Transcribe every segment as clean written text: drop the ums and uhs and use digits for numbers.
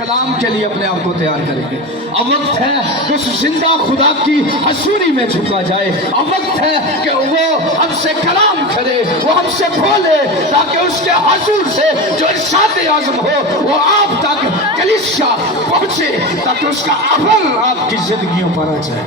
कलाम के लिए अपने आप को तैयार करेंगे। अब वक्त है कि उस जिंदा खुदा की हसूरी में झुका जाए। अब वक्त है कि वो हमसे कलाम करे, वो हमसे बोले, ताकि उसके हजूर से जो इरशाद आज़म हो वो आप तक कलीसिया पहुंचे, ताकि उसका अमल आपकी जिंदगियों पर आ जाए।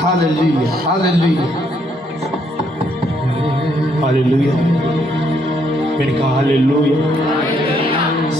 Hallelujah, hallelujah, hallelujah. मैंने कहा हालेलुया।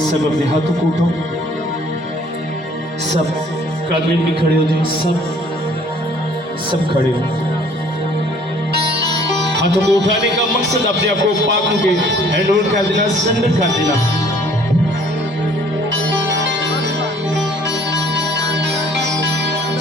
सब अपने हाथों को उठाओ, सब काबिल भी खड़े हो जाए, सब खड़े हो। हाथों को उठाने का मकसद अपने आप को पाक के हैंड ओवर कर देना, सरेंडर कर देना।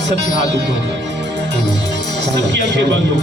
सबके हाथ उठो, सबकी आंखें बंद हो।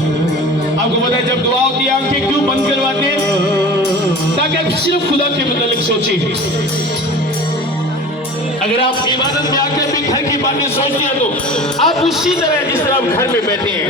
आपको पता है जब दुआ होती है आंखें क्यों बंद करवाते हैं? ताकि आप सिर्फ खुदा के मतलब सोचिए। अगर आप इबादत में आकर भी घर की बातें सोचते हैं तो आप उसी तरह जिस तरह आप घर में बैठे हैं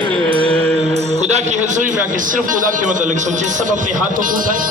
खुदा की हजूरी में आके सिर्फ खुदा के मतलब सोचिए। सब अपने हाथों को उठाएं।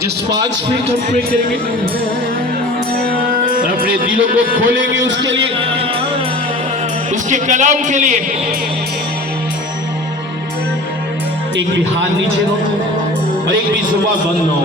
जिस 5 मिनट हम प्रे करेंगे और अपने दिलों को खोलेंगे उसके लिए, उसके कलाम के लिए। एक भी हाथ नीचे हो और एक भी जुबान बंद ना हो।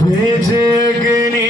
भेजे अग्नि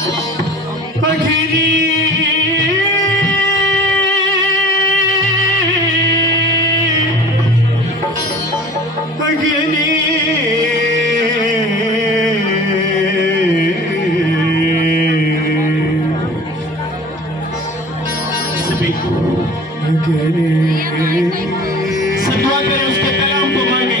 सब दुआ करें, उसके कलाम को मांगे,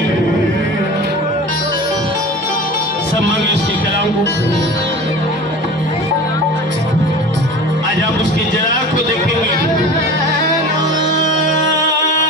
सब मांगे उसके कलाम को। आज आप उसके जलाल को देखेंगे।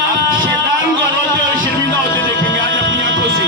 आप शैतान को रोते और शर्मिंदा होते देखेंगे आज अपनी आंखों से।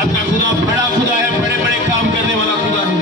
आपका खुदा बड़ा खुदा है, बड़े बड़े काम करने वाला खुदा है।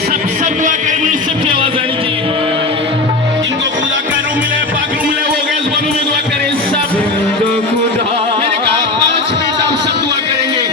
सब दुआ करेंगे, सबकी आवाज आनी चाहिए। जिनको खुदा का रूम मिला है, पाक रूम मिला है, वो गैस बनू में दुआ करें। सब मैंने कहा 5 मिनट हम सब दुआ करेंगे।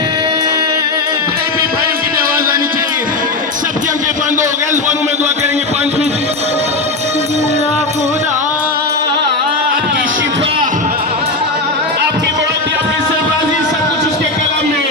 भाई की आवाज आनी चाहिए। सबकी आंखें बंद हो, गैस बनू में दुआ करेंगे 5 मिनट। आपकी शिफा, आपकी बढ़ोतरी, आपकी सरबराजी, सब कुछ उसके कलाम में।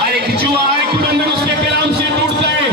हर एक जुआ, हर एक बंधन उसके कलाम से टूटता है।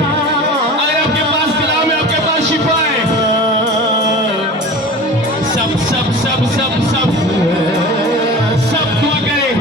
अगर आपके पास कलाम है, आपके पास शिफा है। सब सब सब सब सब सब दुआ करें,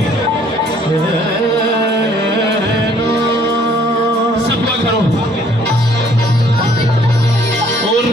सब दुआ करो। और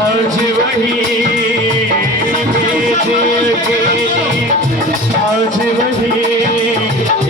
आज वही आज वही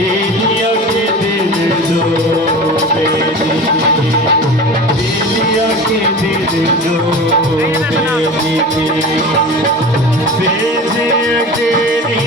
एलिया के दिल जो एलिया के दिल जो भेजे अकेली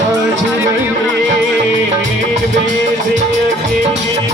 आज वही भेजे अकेली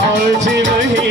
आज वही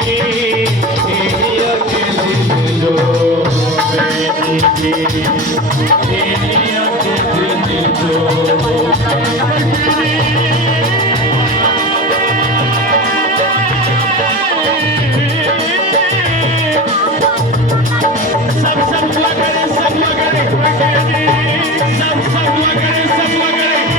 एलिया के दिल जो एलिया के दिल जो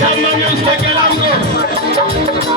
सब मांगे उसके कलाम को।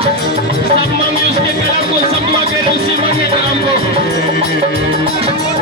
सब मांगे उसके कलाम को, सब दुआ करें उसी मांगे कलाम को।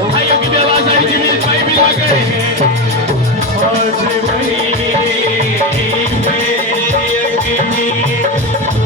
भाइयों की भी आवाज आई थी, मेरे भाई भी दुआ करें।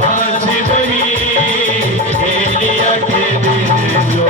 आज वही एलिया के दिन जो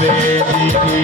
बेटी थी,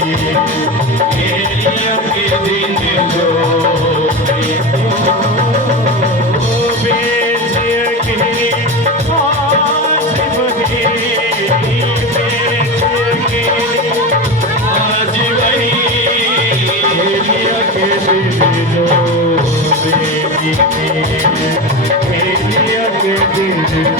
एलिया के दिन जो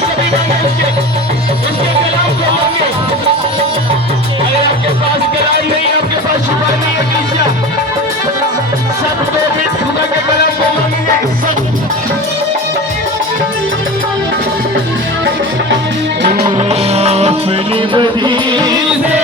सभी मांगे उसके कलाम को मांगे। अगर आपके पास कलाम नहीं, आपके पास शिफा नहीं है, कीजिए सब तो भी खुदा के कलाम को मांगेंगे सब। अपनी बदी से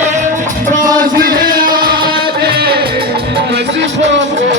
राज़ी है आदे मज़हबों को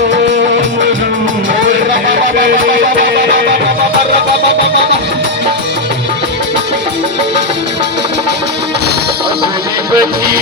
अपनी बदी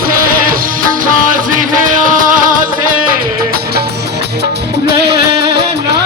से राज़ी है आदे रहना।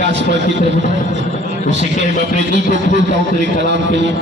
आसमान की तरफ उसे कहे मैं अपने दिल को खोलता हूँ तेरे कलाम के लिए।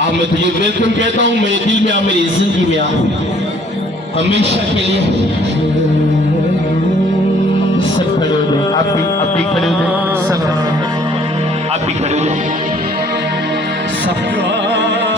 अब मैं तुझे वेलकम कहता हूँ, मेरे दिल में आ, मेरी जिंदगी में आ, हमेशा के लिए। सब खड़े हो जाए, आप भी खड़े हो जाए, सब आप भी खड़े हो जाए, सब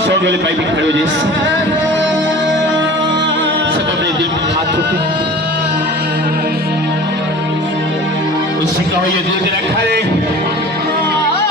सौ वाले भाई भी खड़े हो जाए, सब अपने दिल में हाथ रखो। उससे कहो ये दिल तेरा खड़े,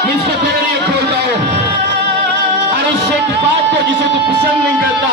मैं इसको तेरे लिए खोलता हूँ। और उससे एक बात को जिसे तू पसंद नहीं करता,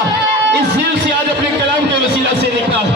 इस दिल से आज अपने कलाम के वसीला से निकाल,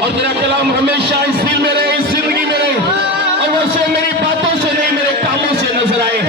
और तेरा कलाम हमेशा इस दिल में रहे, इस जिंदगी में रहे, और वो सिर्फ मेरी बातों से नहीं मेरे कामों से नजर आए।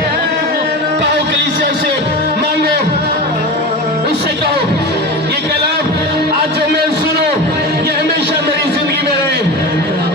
कहो कलीसिया से मांगो, उससे कहो ये कलाम आज जो मैं सुनूं ये हमेशा मेरी जिंदगी में रहे,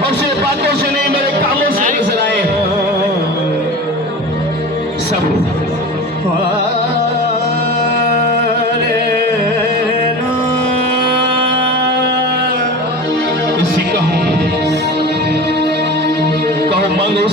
और सिर्फ बातों से नहीं मेरे कामों से नजर आए। सब इसी कहो मांगो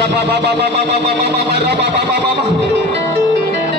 रबा बाबा बाबा बाबा बाबा रबा बाबा बाबा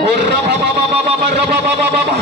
और रबा बाबा बाबा रबा बाबा बाबा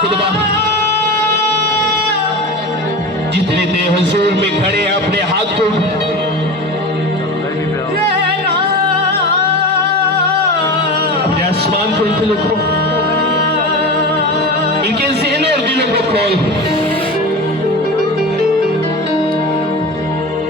खुदा जितने तेरे हुजूर में खड़े हैं अपने हाथ को अपने आसमान को इनके लिखो, इनके ज़हन और दिलों को खोल।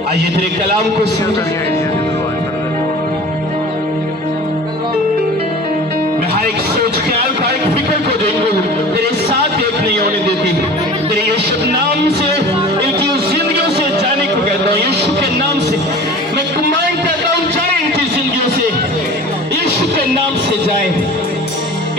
आइए तेरे कलाम को सुन, मैं हर एक सोच ख्याल हर एक फिक्र को जो इनको तेरे साथ एक नहीं होने देती, तेरे यीशु नाम से इनकी जिंदगियों से जाने को कहता हूँ। यीशु के नाम से मैं कमांड करता हूँ, जाए इनकी जिंदगियों से, यीशु के नाम से जाए।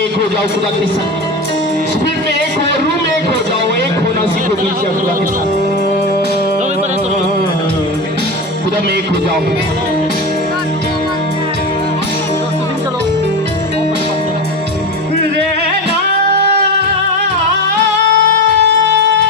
एक हो जाओ खुदा के साथ, स्पिरिट में एक हो, रूम में एक हो जाओ, एक होना सीखो खुदा के साथ। खुदा में एक हो जाओ।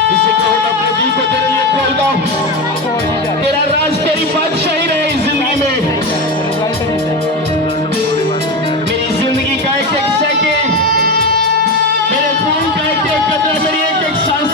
इसे कहो मैं अपने दिल को तेरे लिए खोलता हूँ, तेरा राज तेरी बादशाही रहे इस जिंदगी में। मेरी जिंदगी का एक एक सेकंड, मेरे खून का एक एक कतरा, मेरी एक एक सांस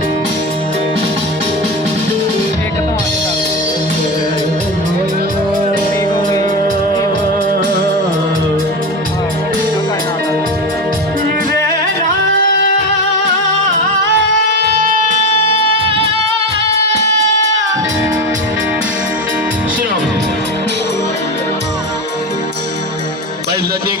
हमारे नजदीक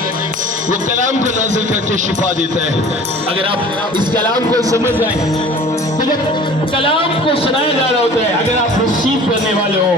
वो कलाम को नाज़िल करके शिफा देता है। अगर आप इस कलाम को समझ जाए तो जब कलाम को सुनाया जा रहा होता है, अगर आप रिसीव करने वाले हो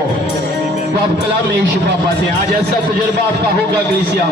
तो आप कलाम में ही शिफा पाते हैं। आज ऐसा तजुर्बा आपका होगा कलीसिया।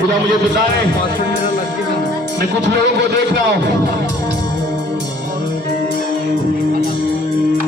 खुदा मुझे बताए, मैं कुछ लोगों को देख रहा हूं,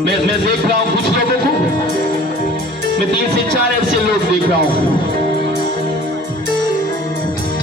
मैं देख रहा हूं कुछ लोगों को, मैं 3 से 4 ऐसे लोग देख रहा हूं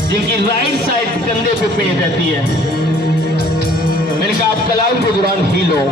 जिनकी राइट साइड कंधे पे पेन रहती है। मैंने कहा आप कलाम के दौरान हील हो,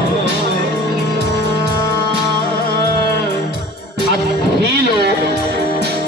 आप हील हो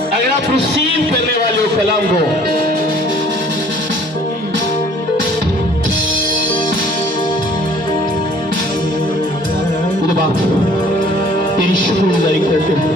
अगर आप रिसीव करने वाले हो कलाम को। खुदा तेरी शुक्रगुजारी करते हैं,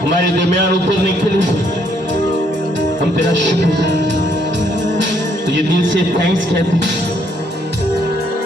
हमारे दरमियान उतरने के लिए हम तेरा शुक्र तुझे दिल से थैंक्स कहते हैं।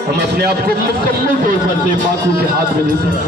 हम अपने आप को मुकम्मल तौर पर तेरे बातों के हाथ में देते हैं।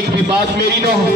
एक भी बात मेरी ना हो,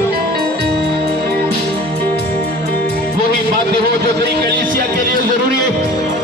वही बातें हो जो तेरी कलीसिया के लिए जरूरी है,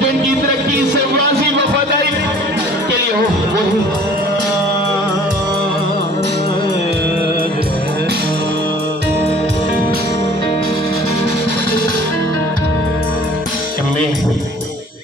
जो इनकी तरक्की से वाजी वफादारी के लिए हो। वही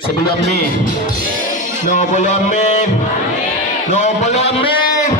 बोलो अम्मीन, नो बोलो अम्मीन, नो बोलो अम्मीन,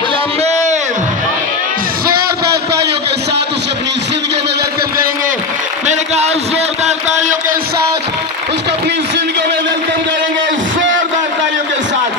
बोलो अम्मीन। जोरदार तालियों के साथ उसे अपनी जिंदगी में वेलकम करेंगे। मैंने कहा जोरदार तालियों के साथ उसको अपनी जिंदगी में वेलकम करेंगे, जोरदार तालियों के साथ।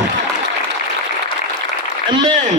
अम्मीन,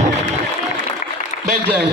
बैठ जाए।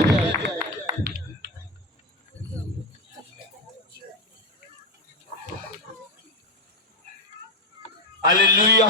Hallelujah,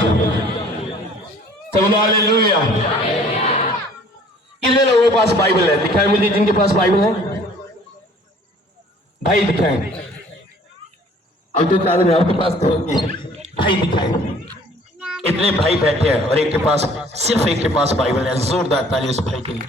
hallelujah. कितने लोगों के पास बाइबल है? दिखाएं मुझे जिनके पास बाइबल है, भाई दिखाएं। अब तो चालू है, आपके पास तो होगी, भाई दिखाएं। इतने भाई बैठे हैं और एक के पास, सिर्फ एक के पास बाइबल है। जोरदार ताली उस भाई के लिए।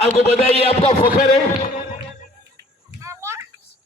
आपको बताइए आपका फख्र है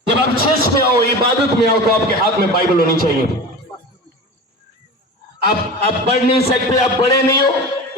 जब आप चर्च में आओ, इबादत में आओ तो आपके हाथ में बाइबल होनी चाहिए। आप पढ़ नहीं सकते, आप पढ़े नहीं हो,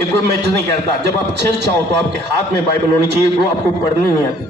ये कोई मैटर नहीं करता। जब आप चर्च आओ तो आपके हाथ में बाइबल होनी चाहिए। वो आपको पढ़नी नहीं आती।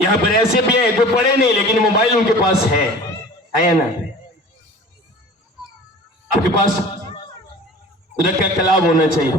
यहां पर ऐसे भी है जो पढ़े नहीं लेकिन मोबाइल उनके पास है ना? आपके पास खुदा का कलाम होना चाहिए।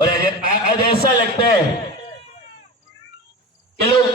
और आज ऐसा लगता है कि लोग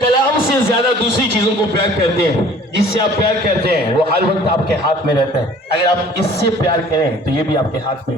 कलाम से ज्यादा दूसरी चीजों को प्यार करते हैं। जिससे आप प्यार करते हैं वो हर वक्त आपके हाथ में रहता है। अगर आप इससे प्यार करें तो ये भी आपके हाथ में।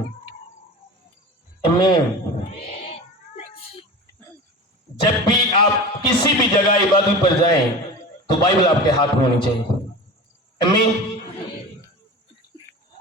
आमीन। जब भी आप किसी भी जगह इबादत पर जाएं तो बाइबल आपके हाथ में होनी चाहिए। आमीन।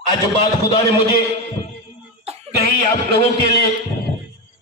आज जो बात खुदा ने मुझे कही आप लोगों के लिए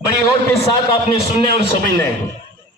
बड़ी गौर के साथ आपने सुनना और समझना है।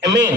आमीन।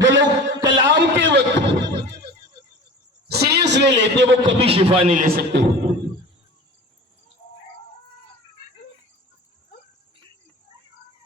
जो लोग कलाम के वक्त सीरियस नहीं लेते वो कभी शिफा नहीं ले सकते।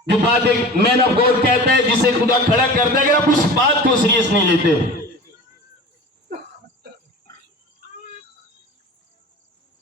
जो बात एक मैन ऑफ गॉड कहता है जिसे खुदा खड़ा करता है, अगर आप उस बात को सीरियस नहीं लेते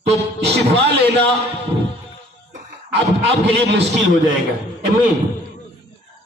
तो शिफा लेना आपके लिए मुश्किल हो जाएगा। आमीन।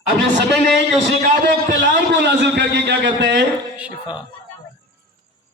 अब ये समझ नहीं कि उसने कहा वो कलाम को नाज़िल करके क्या करते हैं? शिफा।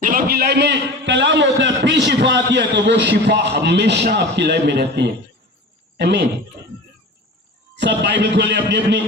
जब आपकी लाइफ में कलाम होता है फिर शिफा आती है तो वो शिफा हमेशा आपकी लाइफ में रहती है। आमीन। सब बाइबल खोले अपनी अपनी।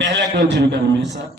पहला क्रम शुरू करना मेरे साथ।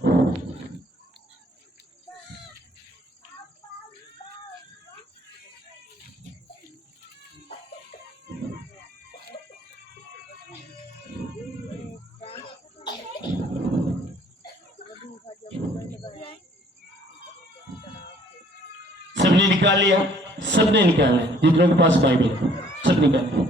सबने निकाल लिया? सबने निकाला है। जितनों के पास बाइबल है सब निकाल लिया।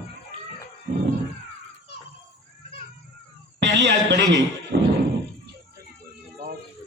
पहली आयत पढ़ेंगे।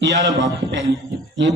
यार बाप पहली ये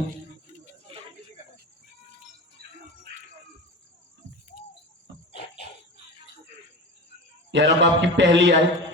यार बाप की पहली आयत,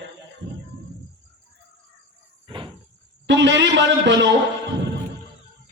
तुम मेरी मानद बनो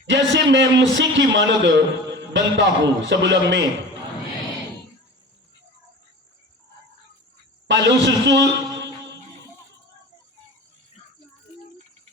जैसे मैं मसीह की मानद बनता हूं। सब लोग में पालूस रसूल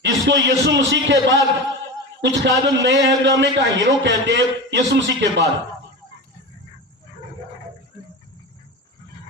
जिसको यीशु मसीह के बाद कुछ कादम नए हैदरामे का हीरो कहते हैं, यीशु मसीह के बाद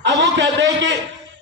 अब वो कहते हैं कि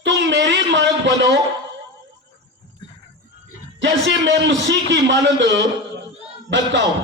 तुम मेरी मानद बनो जैसे मैं मसीह की मानद बनता हूं।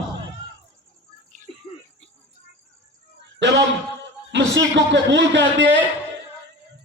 जब हम मसीह को कबूल करते हैं,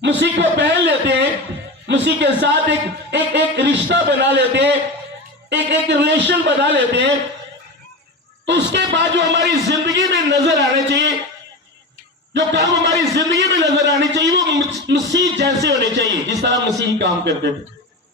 मसीह को पहन लेते हैं, मसीह के साथ एक रिश्ता बना लेते हैं, एक रिलेशन बना लेते हैं, तो उसके बाद जो हमारी जिंदगी में नजर आने चाहिए, जो काम हमारी जिंदगी में नजर आने चाहिए, वो मसीह जैसे होने चाहिए। जिस तरह मसीह काम करते थे,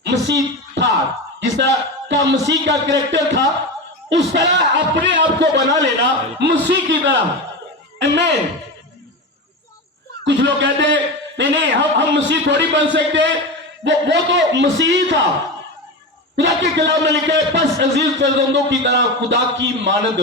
मसीह था, जिस तरह का मसीह का कैरेक्टर था, उस तरह अपने आप को बना लेना मसीह की तरह। आमीन। कुछ लोग कहते हैं नहीं नहीं, हम मसीह थोड़ी बन सकते, वो तो मसीह था। खुदा के कलाम में लिखा है, बस अजीज फर्जंदों की तरह खुदा की मानद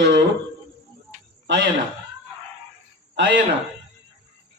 आए ना, आए ना,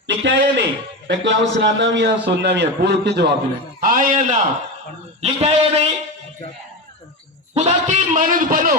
लिखा है नहीं? मैं कलाम सुनाना भी है, सुनना भी है, बोल के जवाब देना, आए ना, लिखा है नहीं? खुदा की मानद बनो।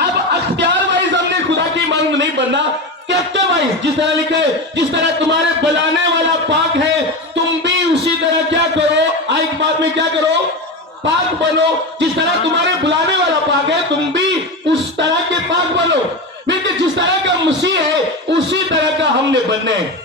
अब अख्तियार वाइज हमने खुदा की मानद नहीं बनना, कैरेक्टर वाइज जिस तरह लिखे, जिस तरह तुम्हारे बुलाने वाला पाक है, तुम भी उसी तरह क्या करो, एक बात में क्या करो, पाक बनो। जिस तरह तुम्हारे बुलाने वाला पाक है, तुम भी उस तरह के पाक बनो। लेकिन जिस तरह का मसीह है, उसी तरह का हमने बनना है।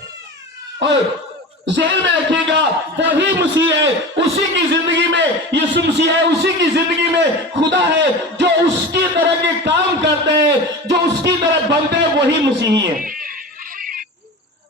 और ज़हन में रखिएगा, वही मसीह है, उसी की जिंदगी में यीशु मसीह है, उसी की जिंदगी में खुदा है, जो उसकी तरह के काम करते हैं, जो उसकी तरह बनते हैं, वही मसीही है।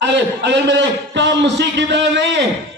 अगर मेरे काम मसीह की तरह नहीं है,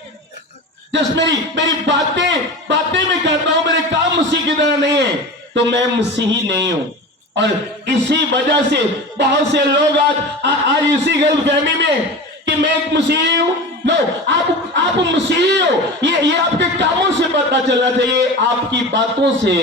जस्ट मेरी बातें मैं करता हूं, मेरे काम मसीह की तरह नहीं है, तो मैं मसीही नहीं हूं। और इसी वजह से बहुत से लोग आज इसी गलतफहमी में कि मैं एक मसीही हूं। नो, आप मसीही हो, ये आपके कामों से पता चलना चाहिए, आपकी बातों से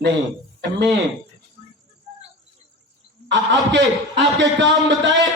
नहीं। मैं आपके काम बताए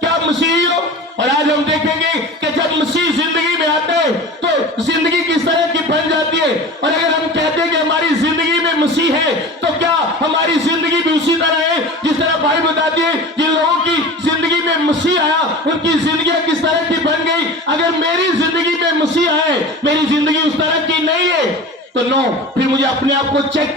क्या मसीही हो। और आज हम देखेंगे कि जब मसीह जिंदगी में आते हैं तो जिंदगी किस तरह की बन जाती है। और अगर हम कहते हैं कि हमारी जिंदगी में मसीह है, तो क्या हमारी जिंदगी भी उसी तरह है जिस तरह बाइबल बताती है जिन लोगों की जिंदगी में मसीह आया, उनकी जिंदगी किस तरह की बन गई। अगर मेरी जिंदगी में मसीह है, मेरी जिंदगी उस तरह की नहीं है, तो नो, फिर मुझे अपने आप को चेक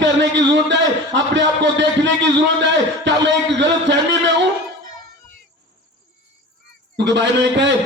करने की जरूरत है, अपने आप को देखने की जरूरत है, क्या मैं एक गलत फहमी में हूं। क्योंकि बाइबल में कहे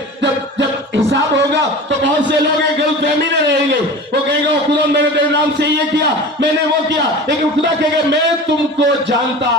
जब हिसाब होगा तो बहुत से लोग एक गलतफहमी में रहेंगे। वो कहेगा खुदा मैंने तेरे नाम से ये किया, मैंने वो किया, लेकिन खुदा कहेगा मैं तुमको जानता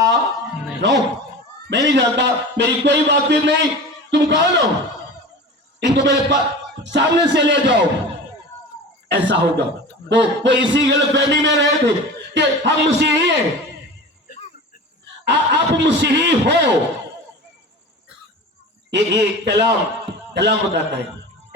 नो, मैं नहीं जानता, मेरी कोई बातचीत नहीं, तुम कौन हो, इनको मेरे सामने से ले जाओ। ऐसा होगा। वो इसी गलतफहमी में रहे थे कि हम मसीही हैं, आप मसीही हो। ये कलाम बताता है।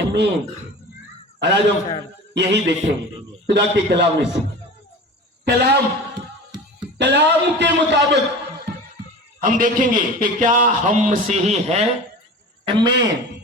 आमीन। और आज हम यही देखेंगे खुदा के कलाम में से, कलाम के मुताबिक हम देखेंगे कि क्या हम मसीही हैं। आमीन।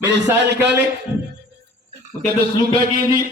मेरे साथ निकाले कहते सलूका कीजिए।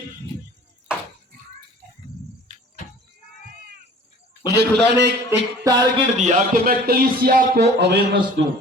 मुझे खुदा ने एक टारगेट दिया कि मैं कलीसिया को अवेयरनेस दूं।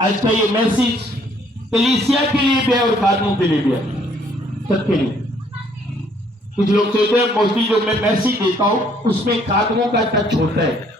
आज का ये मैसेज कलीसिया के लिए भी है और खातमों के लिए भी है, सबके लिए। कुछ लोग सोचते हैं मोस्टली जो मैं मैसेज देता हूं उसमें खातमों का टच होता है।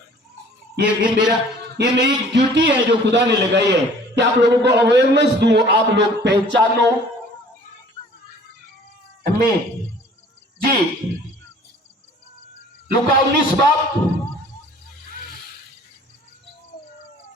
ये मेरी ड्यूटी है जो खुदा ने लगाई है कि आप लोगों को अवेयरनेस दूं, आप लोग पहचानो। हमें जी लूका 19 बाब,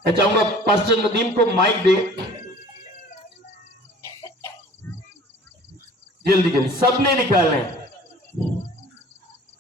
मैं चाहूंगा पास्टर नदीम को माइक दे। जल्दी जल्दी सबने निकालना है।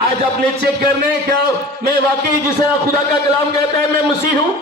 आज अपने चेक करने हैं क्या मैं वाकई जिस तरह खुदा का कलाम कहता है मैं मसीह हूं,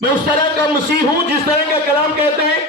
मैं उस तरह का मसीह हूं जिस तरह का कलाम कहते हैं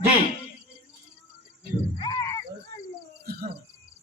जी।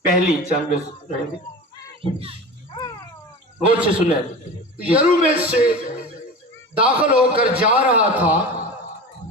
पहली चंद गौर से सुने। यरू में से दाखिल होकर जा रहा था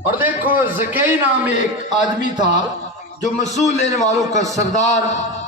और देखो जकई नाम एक आदमी था जो मसूल लेने वालों का सरदार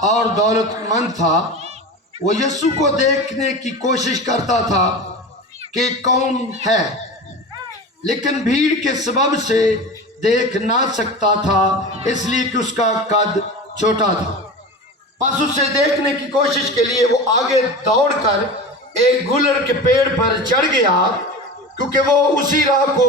और दौलतमंद था। वो यीशु को देखने की कोशिश करता था कि कौन है, लेकिन भीड़ के सबब से देख ना सकता था, इसलिए कि उसका कद छोटा था। बस उसे देखने की कोशिश के लिए वो आगे दौड़कर एक गुलर के पेड़ पर चढ़ गया, क्योंकि वो उसी राह को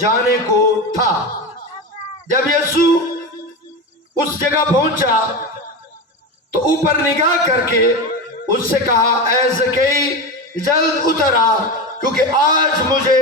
जाने को था। जब यीशु उस जगह पहुंचा तो ऊपर निगाह करके उससे कहा, ऐ ज़कई जल्द उतर आ, क्योंकि आज मुझे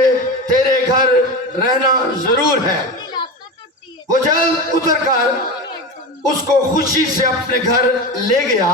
तेरे घर रहना जरूर है। वो जल्द उतरकर उसको खुशी से अपने घर ले गया।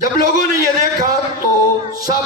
जब लोगों ने यह देखा तो सब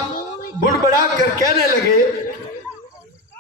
बुड़बड़ा कर कहने लगे,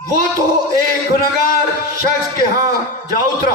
वो तो एक गुनहगार शख्स के यहाँ जा उतरा।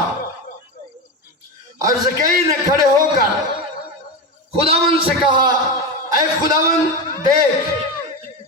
और ज़कई ने खड़े होकर खुदावंद से कहा, ऐ खुदावंद देख,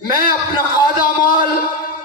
मैं अपना आधा माल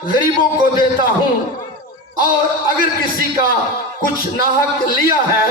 गरीबों को देता हूँ, और अगर किसी का कुछ नाहक लिया है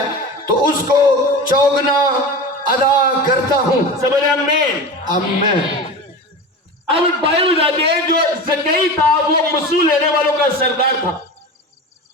तो उसको चौगुना अदा करता हूँ। समझ आमीन आमीन। अब बाइबल बताती है जो ज़कई था वो मसूल लेने वालों का सरदार था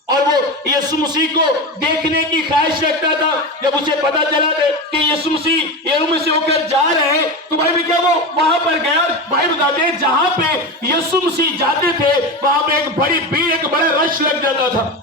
और वो यीशु मसीह को देखने की ख्वाहिश रखता था। जब उसे पता चला कि यीशु मसीह यरूशलेम में से होकर जा रहे हैं तो भाई क्या वो वहां पर गया। भाई बताते हैं जहां पे यीशु मसीह जाते थे वहां पे एक बड़ी भीड़, एक बड़ा रश लग जाता था।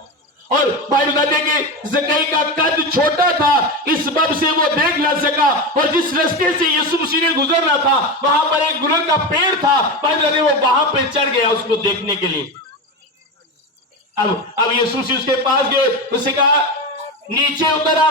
और भाई बताते हैं कि ज़कई का कद छोटा था, इस बात से वो देख ना सका। और जिस रास्ते से यीशु मसीह ने गुजरना था वहां पर एक गुलर का पेड़ था। भाई बताते हैं वो वहां पे चढ़ गया उसको देखने के लिए। अब यीशु मसीह उसके पास गए, उससे कहा नीचे उतर आ,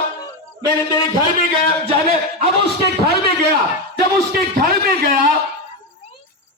मैंने तेरे घर में गया जाने। अब उसके घर में गया, जब उसके घर में गया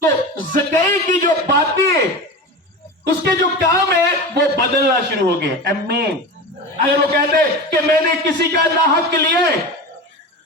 तो ज़कई की जो बातें, उसके जो काम है वो बदलना शुरू हो गए। आमीन। अगर वो कहते कि मैंने किसी का नाहक लिए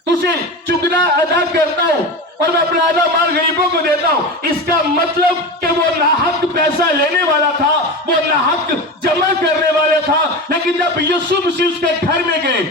तो उसे चुगना अदा करता हूं और मैं अपना आधा माल गरीबों को देता हूं, इसका मतलब कि वो नाहक पैसा लेने वाला था, वो नाहक जमा करने वाला था। लेकिन जब यीशु मसीह उसके घर में गए,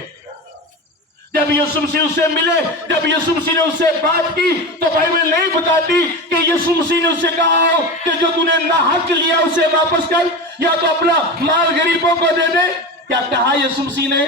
जब यीशु मसीह उससे मिले, जब यीशु मसीह ने उससे बात की तो बाइबल नहीं बताती कि यीशु मसीह ने उससे कहा कि जो तूने नाहक लिया उसे वापस कर या तो अपना माल गरीबों को दे दे। क्या कहा यीशु मसीह ने?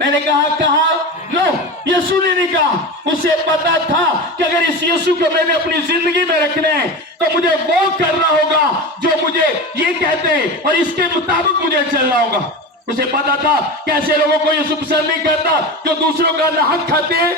मैंने कहा नो, यीशु ने नहीं कहा। उसे पता था कि अगर इस यीशु को मैंने अपनी जिंदगी में रखना है तो मुझे वो करना होगा जो मुझे ये कहते हैं और इसके मुताबिक मुझे चलना होगा। उसे पता था कि ऐसे लोगों को यीशु पसंद नहीं करता जो दूसरों का नाहक खाते हैं,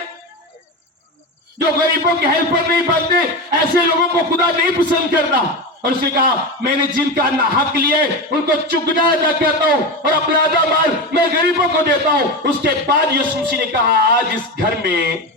जो गरीबों की हेल्प पर नहीं बनते, ऐसे लोगों को खुदा नहीं पसंद करता। और उसने कहा मैंने जिनका नाहक लिए उनको चुगना अदा करता हूं और अपना आधा माल मैं गरीबों को देता हूं। उसके बाद यीशु मसीह ने कहा आज इस घर में,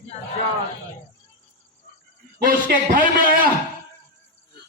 वो उसके घर में आया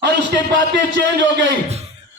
और उसके बातें चेंज हो गई।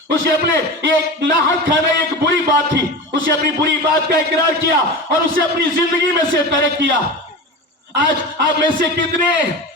उसे अपने एक नाहक खाना एक बुरी बात थी, उसे अपनी बुरी बात का इकरार किया और उसे अपनी जिंदगी में से तर्क किया। आज आप में से कितने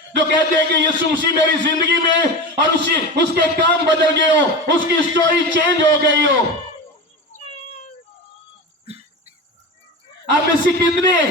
जो कहते हैं कि यीशु मसीह मेरी जिंदगी में और उसके काम बदल गए हो, उसकी स्टोरी चेंज हो गई हो? आप में से कितने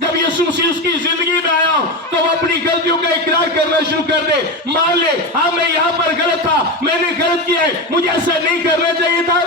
जब यीशु मसीह उसकी जिंदगी में आया तो वो अपनी गलतियों का इकरार करना शुरू कर दे? मान ले हाँ मैं यहां पर गलत था, मैंने गलत किया है, मुझे ऐसा नहीं करना चाहिए था।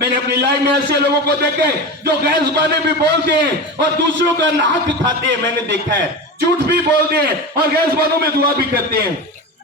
मैंने अपनी लाइफ में ऐसे लोगों को देखा है जो गैर ज़बानें भी बोलते हैं और दूसरों का नाहक खाते हैं। मैंने देखा है झूठ भी बोलते हैं और गैर ज़बानों में दुआ भी करते हैं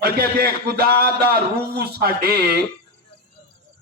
और कहते हैं खुदा दा रूह साडे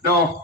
नो।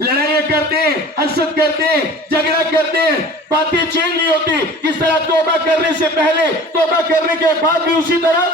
लड़ाइयां करते हैं, हसद करते हैं, झगड़ा करते हैं, बातें चेंज नहीं होती। जिस तरह तौबा करने से पहले, तौबा करने के बाद भी उसी तरह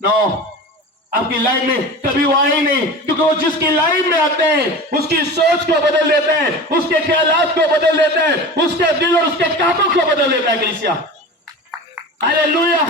नो। आपकी लाइफ में कभी वो आए ही नहीं, क्योंकि वो जिसकी लाइफ में आते हैं उसकी सोच को बदल देते हैं, उसके ख्यालात को बदल देते हैं, उसके दिल और उसके कामों को बदल देता है कलीसिया। हालेलुया।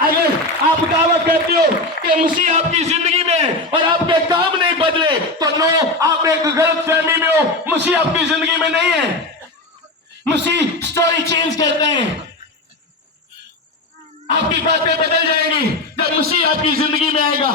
अगर आप दावा करते हो कि मसीह आपकी जिंदगी में और आपके काम नहीं बदले, तो नो, आप एक गलत फहमी में हो। मसीह आपकी जिंदगी में नहीं है। मसीह स्टोरी चेंज करते हैं। आपकी बातें बदल जाएंगी जब मसीह आपकी जिंदगी में आएगा।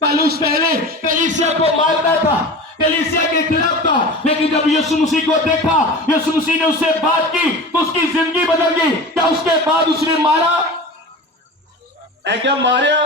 पौलुस पहले कलीसिया को मारता था, कलीसिया के खिलाफ था, लेकिन जब यीशु मसीह को देखा, यीशु मसीह ने उससे बात की तो उसकी जिंदगी बदल गई। क्या उसके बाद उसने मारा? है क्या मारा?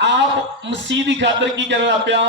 आप मसीह की खातर की करना पिया?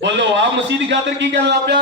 बोलो, आप मसीह की खातर की करना पिया?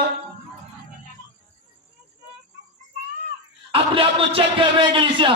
अपने आप को चेक कर रहे हैं कलीसिया,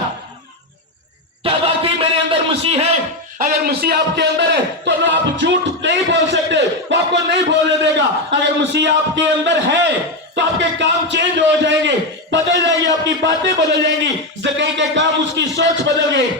क्या वाकई मेरे अंदर मसीह है? अगर मसीह आपके अंदर है तो आप झूठ नहीं बोल सकते, वो आपको नहीं बोलने देगा। अगर मसीह आपके अंदर है तो आपके काम चेंज हो जाएंगे, बदल जाएंगे, आपकी बातें बदल जाएंगी। ज़कई के काम, उसकी सोच बदल गई।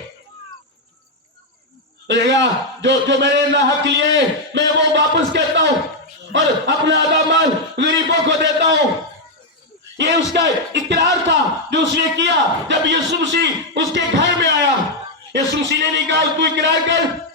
जो मैंने ना हक लिए मैं वो वापस करता हूं और अपना आधा माल गरीबों को देता हूं। ये उसका इकरार था जो उसने किया जब यीशु मसीह उसके घर में आया। यीशु मसीह ने कहा, तू इकरार कर।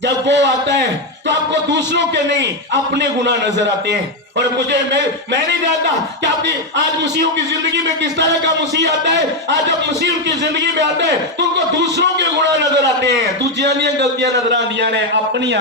जब वो आता है तो आपको दूसरों के नहीं अपने गुनाह नजर आते हैं। और मैं नहीं जानता कि आपकी आज मसीहों की जिंदगी में किस तरह का मसीह आता है। आज जब मसीह उनकी जिंदगी में आते हैं तो उनको दूसरों के गुनाह नजर आते हैं, दूसरियां गलतियां नजर आती ने, अपनिया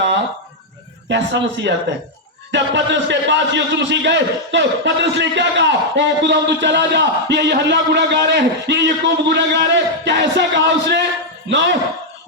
कैसा मसीह आता है। जब पतरस के पास यीशु मसीह गए तो पतरस ने क्या कहा? ओ खुदा, तू चला जा, ये यूहन्ना गुनहगार है, ये याकूब गुनहगार है। क्या ऐसा कहा उसने? नो,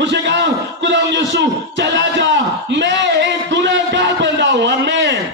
उसने कहा, खुदा यीशु चला जा, मैं एक गुनहगार बन रहा हूं। मैं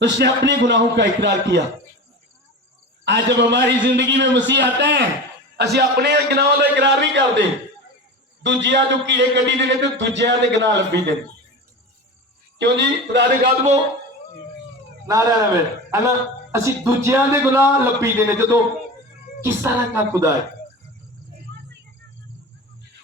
उसने अपने गुनाहों का इकरार किया। आज जब हमारी जिंदगी में मसीह आता है, असि अपने गुनाहों का इकरार नहीं करते। दूजिया जो कीड़े कड़ी देने तो दूजिया के गुनाह लंबी देने। क्यों जी? खुदा दे खातमो ना रहना मेरे, है ना? असि दूजिया के गुनाह लंबी देने जो किस तरह का खुदा है।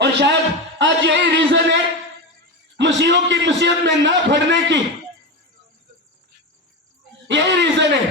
और शायद आज यही रीजन है मसीहों की मुसीबत में ना पड़ने की। यही रीजन है,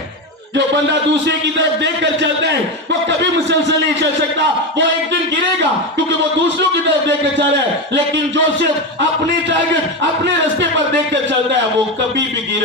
जो बंदा दूसरे की तरफ देखकर चलता है वो कभी मुसलसल नहीं चल सकता। वो एक दिन गिरेगा क्योंकि वो दूसरों की तरफ देखकर चल रहा है। लेकिन जो सिर्फ अपनी टारगेट, अपने रास्ते पर देखकर चलता है, वो कभी भी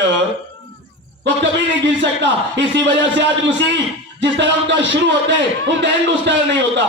वो कभी नहीं गिर सकता। इसी वजह से आज मसीह जिस तरह उनका शुरू होता है, उनका एंड उस तरह नहीं होता।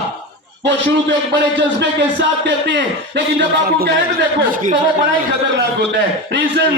वो शुरू तो एक बड़े जज्बे के साथ करते हैं, लेकिन जब आप उनका एंड देखो तो वो बड़ा ही खतरनाक होता है। रीजन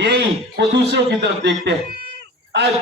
यही, वो दूसरों की तरफ देखते हैं। आज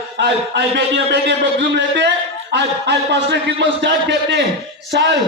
बेटियां बपतिस्मा लेते हैं, आज पास्टर खिदमत स्टार्ट करते हैं। साल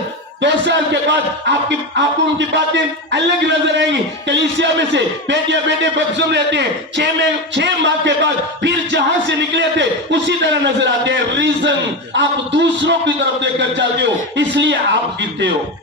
2 साल के बाद आपको उनकी बातें अलग नजर आएंगी। कलीसिया में से बेटियां बपतिस्मा लेते हैं, 6 माह के बाद फिर जहां से निकले थे उसी तरह नजर आते हैं। रीजन, आप दूसरों की तरफ देखकर चलते हो, इसलिए आप गिरते हो।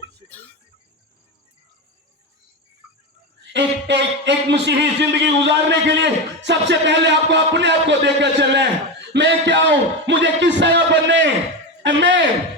एक मसीही जिंदगी गुजारने के लिए सबसे पहले आपको अपने आप को देखकर चलना है। मैं क्या हूं, मुझे किस तरह बनने है। मैं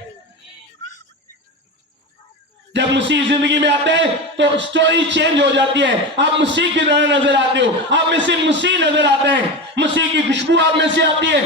जब मसीह जिंदगी में आते हैं तो स्टोरी चेंज हो जाती है। आप मसीह की तरह नजर आते हो, आप में से मसीह नजर आते हैं, मसीह की खुशबू आप में से आती है।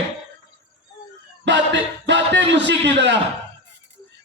बातें मसीह की तरह,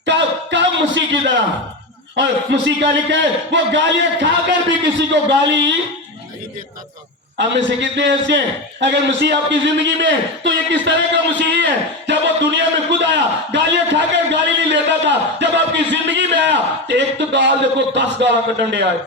काम मसीह की तरह। और मसीह का लिखा है, वो गालियां खाकर भी किसी को गाली नहीं देता था। आप में से कितने ऐसे हैं? अगर मसीह आपकी जिंदगी में, तो ये किस तरह का मसीही है? जब वो दुनिया में खुद आया, गालियां खाकर गाली नहीं लेता था। जब आपकी जिंदगी में आया तो एक तो गाल देखो, 10 गाला कटने आए।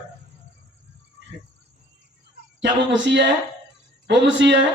क्या वो मसीह है? वो मसीह है?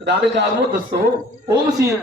दादे का आदमी दसो, वो मसीह है?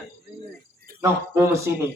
ना, वो मसीह नहीं।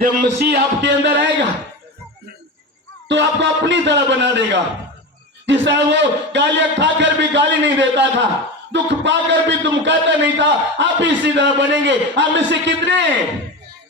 जब मसीह आपके अंदर आएगा तो आपको अपनी तरह बना देगा। जिस तरह वो गालियां खाकर भी गाली नहीं देता था, दुख पाकर भी धमकाता नहीं था, आप भी इसी तरह बनेंगे। आप में से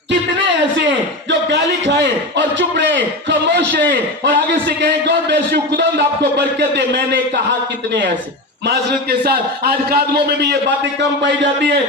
कितने ऐसे हैं जो गाली खाए और चुप रहे, खामोश रहे और आगे से कहें गॉड ब्लेस यू, खुदा आपको बरकत दे। मैंने कहा कितने ऐसे। माजरत के साथ आज खादमों में भी ये बातें कम पाई जाती है,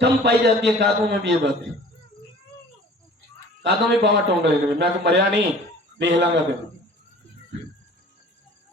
कम पाई जाती है खादमों में भी ये बातें। खादों में पावा टोंग रहे मैं मरिया नहीं, देख लांगा तेरे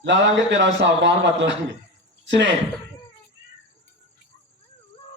ला लांगे तेरा सामान मत लाएंगे। सुने,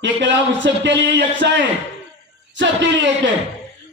ये कलाम सबके लिए यकसा है, सबके लिए एक है।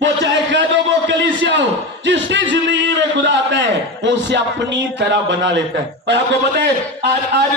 वो चाहे खादों को कलीसिया हो, जिसकी जिंदगी में खुदा आता है वो उसे अपनी तरह बना लेता है। और आपको पता है आज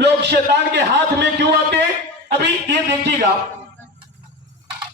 लोग शैतान के हाथ में क्यों आते हैं? अभी ये देखिएगा,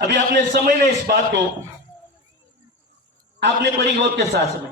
अभी आपने समझना इस बात को, आपने बड़ी गौर के साथ समझ।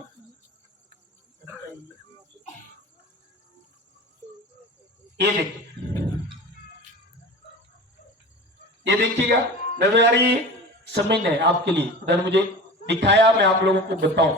ये देखिएगा, नजर आ रही है, समझना है आपके लिए। उधर मुझे दिखाया, मैं आप लोगों को बताऊं।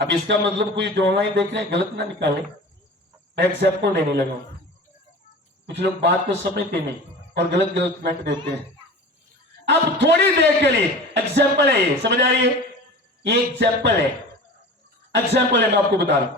अब इसका मतलब कोई जो ऑनलाइन देख रहे हैं गलत ना निकालें, मैं एग्जाम्पल देने लगा हूं। कुछ लोग बात को समझते नहीं और गलत कमेंट देते हैं। अब थोड़ी देर के लिए एग्जाम्पल है, ये समझ आ रही है? ये एग्जाम्पल है, एग्जाम्पल है, मैं आपको बता रहा हूं।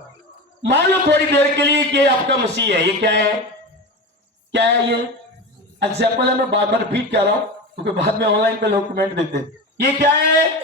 मान लो थोड़ी देर के लिए कि आपका मसीह है, ये क्या है? क्या है ये? एग्जाम्पल है, मैं बार बार रिपीट कर रहा हूं क्योंकि बाद में ऑनलाइन पे लोग कमेंट देते हैं। ये क्या है?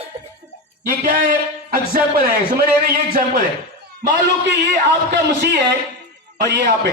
ये क्या है? एग्जाम्पल है, समझ रहे हैं? ये एग्जाम्पल है। मान लो कि ये आपका मसीह है और ये आप है।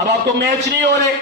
अब आपको मैच नहीं हो रहे,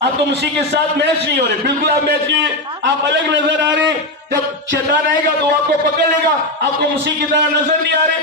आपको मसीह के साथ मैच नहीं हो रहे, बिल्कुल आप मैच नहीं हो रहे, आप अलग नजर आ रहे। जब शैतान आएगा तो आपको पकड़ लेगा, आपको मसीह की तरह नजर नहीं आ रहे।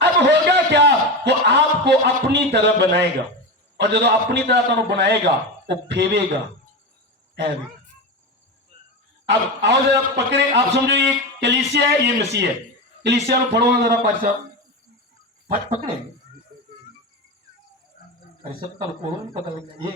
अब होगा क्या? वो आपको अपनी तरह बनाएगा, और जब अपनी तरह तो बनाएगा वो फेवेगा। अब आओ जरा पकड़े, आप समझो ये कलीसिया है, ये मसीह है। कलीसिया में पढ़ो जरा पाचा पकड़े, ऐसा पता लगा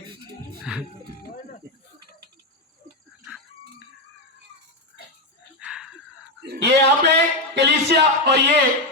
ये यहाँ पे कलीसिया और ये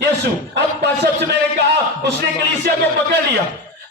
यीशु। अब सबसे मैंने कहा उसने कलीसिया को पकड़ लिया।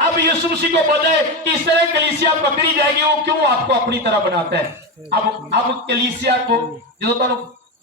अब यीशु मसीह को पता है कि इस तरह कलीसिया पकड़ी जाएगी, वो क्यों आपको अपनी तरह बनाता है। अब कलीसिया को जो तो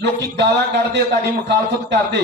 लोग की गाला कर दे, ताकि मुखालफत कर दे,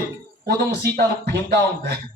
वो तो मसीह का फेंदा होता है।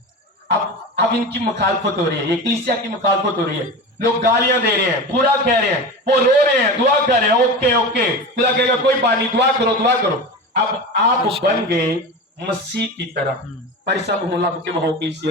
अब इनकी मुखालफत हो रही है, ये कलीसिया की मुखालफत हो रही है। लोग गालियां दे रहे हैं, बुरा कह रहे हैं, वो रो रहे हैं, दुआ कर रहे हैं। ओके ओके, खुदा कहेगा कोई बात नहीं, दुआ करो दुआ करो। अब आप बन गए मसीह की तरह। पर सब होला के हो मिक्स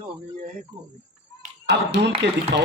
हो गई है, एक हो गई। अब ढूंढ के दिखाओ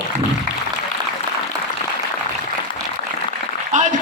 आज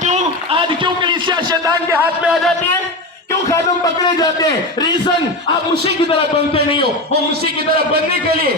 क्यों कलीसिया शैतान के हाथ में आ जाती है? क्यों खादम पकड़े जाते हैं? रीजन, आप मसीह की तरह बनते नहीं हो। वो मसीह की तरह बनने के लिए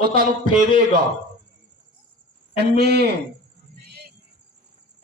वो तारू फेरेगा। आमीन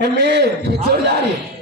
आमीन, समझ आ रही है?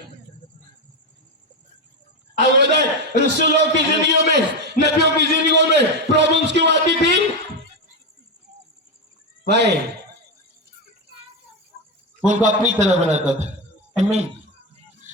अब बताए रसूलों की जिंदगियों में, नबियों की जिंदगियों में प्रॉब्लम्स क्यों आती थी भाई? उनको अपनी तरह बनाता था। आमीन।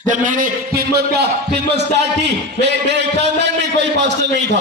जब मैंने खिदमत स्टार्ट की, मेरे खानदान में कोई पास्टर नहीं था,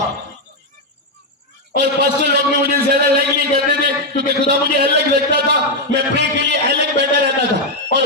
और पास्टर लोग भी मुझे ज्यादा लाइक नहीं करते थे क्योंकि खुदा मुझे अलग लगता था। मैं प्रे के लिए अलग बैठा रहता था, और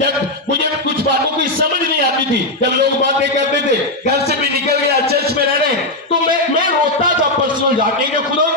जब मुझे कुछ बातों की समझ नहीं आती थी, जब लोग बातें करते थे, घर से भी निकल गया, चर्च में रहने, तो मैं रोता था पर्सनल जाके कि खुदा,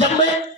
जब मैं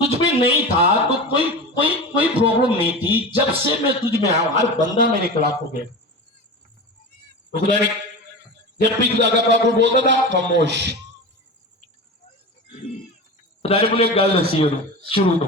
कुछ भी नहीं था तो कोई प्रॉब्लम नहीं थी, जब से मैं तुझ में आया हर बंदा मेरे खिलाफ हो गया। तो खुदा ने जब भी खुदा का पाक बोलता था खामोश। खुदा ने बोले गल दसी शुरू तो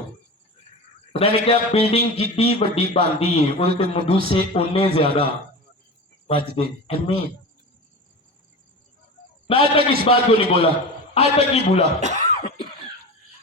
खुदा ने क्या बिल्डिंग जितनी बड़ी बनती है वो मुंडू से उन्ने ज्यादा बजते। आमीन। मैं आज तक इस बात को नहीं बोला, आज तक नहीं भूला।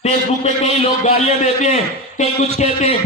फेसबुक पे कई लोग गालियां देते हैं, कई कुछ कहते हैं,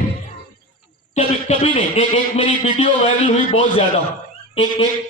कभी नहीं। एक मेरी वीडियो वायरल हुई बहुत ज्यादा, एक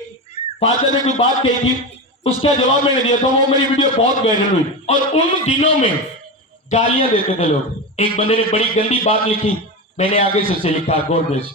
फादर ने कोई बात कही थी, उसका जवाब मैंने दिया, तो वो मेरी वीडियो बहुत वायरल हुई। और उन दिनों में गालियां देते थे लोग। एक बंदे ने बड़ी गंदी बात लिखी, मैंने आगे से उसे लिखा गॉड ब्लेस,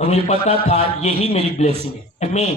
और मुझे पता था यही मेरी ब्लेसिंग है। आमीन।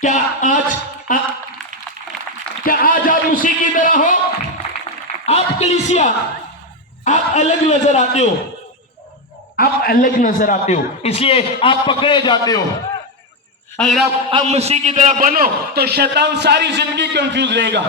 क्या आज आप उसी की तरह हो? आप कलीसिया, आप अलग नजर आते हो, आप अलग नजर आते हो, इसलिए आप पकड़े जाते हो। अगर आप मसीह की तरह बनो तो शैतान सारी जिंदगी कंफ्यूज रहेगा,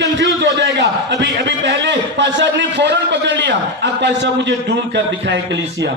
कंफ्यूज हो जाएगा। अभी अभी पहले पास्टर साहब ने फौरन पकड़ लिया, अब पास्टर साहब मुझे ढूंढ कर दिखाए कलीसिया,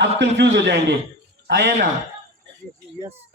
आप कंफ्यूज हो जाएंगे। आया ना,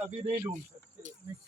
अभी नहीं ढूंढ सकते।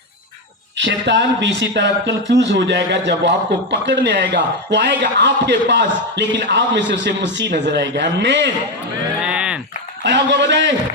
शैतान भी इसी तरह कंफ्यूज हो जाएगा जब वो आपको पकड़ने आएगा। वो आएगा आपके पास, लेकिन आप में से उसे मसीह नजर आएगा। आमीन। और आपको बताएं,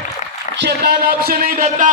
शैतान आपसे नहीं डरता,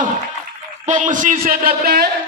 वो मसीह से डरता है।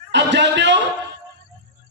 आप जानते हो,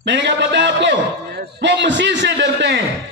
मैंने क्या पता है आपको, वो मसीह से डरते हैं,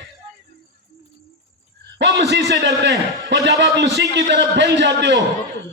वो मसीह से डरते हैं। और जब आप मसीह की तरफ बन जाते हो,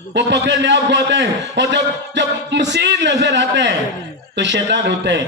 वो पकड़ने आपको आता है। और जब जब मसीह नजर आता है तो शैतान होता है,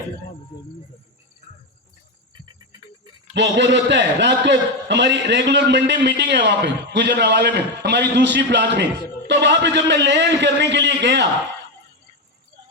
वो रोता है। रात को हमारी रेगुलर मंडे मीटिंग है वहां पे गुजरावाले में, हमारी दूसरी ब्रांच में। तो वहां पे जब मैं लैंड करने के लिए गया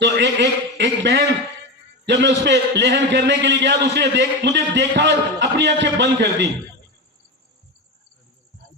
तो एक बहन, जब मैं उस पर लेहन करने के लिए गया तो उसने मुझे देखा और अपनी आंखें बंद कर दी।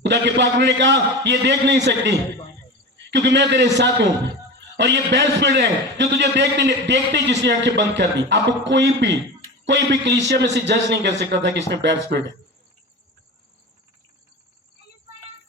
खुदा के पाक ने कहा, ये देख नहीं सकती क्योंकि मैं तेरे साथ हूं, और ये बेस्ट फ्रेंड है जो तुझे देखते ही जिसने आंखें बंद कर दी। आपको कोई भी कलीसिया में से जज नहीं कर सकता था कि इसमें बैड स्पिरिट है।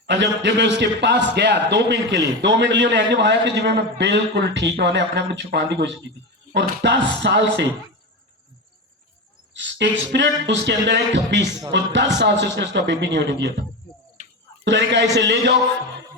और जब मैं उसके पास गया 2 मिनट के लिए, 2 मिनट लिए उन्हें ऐसे आया कि जिसमें मैं बिल्कुल ठीक है, उन्हें अपने आप छुपाने की कोशिश की थी। और 10 साल से एक स्पिरिट उसके अंदर है, 26, और 10 साल से उसने उसका बेबी नहीं होने दिया था। तो मैंने कहा इसे ले जाओ।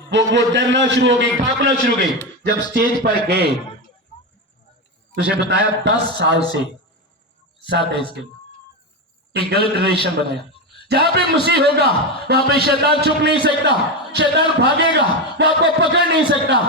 वो डरना शुरू हो गई, कांपना शुरू हो गई। जब स्टेज पर गए तो उसे बताया 10 साल से साथ है इसके, एक गलत रिलेशन बनाया। जहां पे मसीह होगा वहां पे शैतान चुप नहीं सकता, शैतान भागेगा, वो आपको पकड़ नहीं सकता,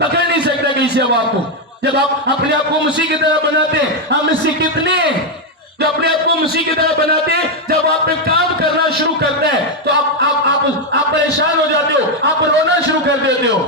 पकड़ नहीं सकता किसी अब आपको। जब आप अपने आप को मसीह की तरह बनाते हैं, हम मसीह कितने हैं जो अपने आप को मसीह की तरह बनाते हैं, जब आप पे काम करना शुरू करता है तो आप परेशान हो जाते हो, आप रोना शुरू कर देते हो।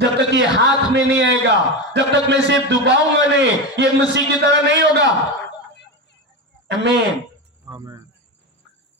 जब तक ये हाथ में नहीं आएगा, जब तक मैं सिर्फ डुबाऊंगा नहीं, ये मसीह की तरह नहीं होगा। आमीन।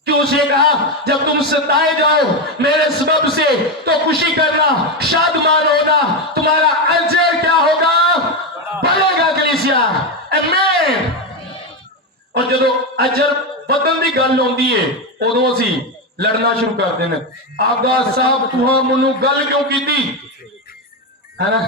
क्यों उसने कहा, जब तुम सताए जाओ मेरे सबब से तो खुशी करना, शादमान होना, तुम्हारा अजर क्या होगा, बढ़ेगा कलीसिया। आमीन। और जो अजर बदल की गल होती है उदों असी लड़ना शुरू कर देना, आगा साहब तुहां मैनू गल क्यों की, है ना।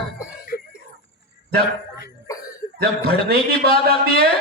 जब बढ़ने की बात आती है,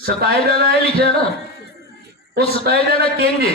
सताए जाना है लिखा ना, वो सताए जाना केंगे,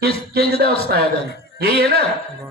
किस केंज का सताया जाना, यही है ना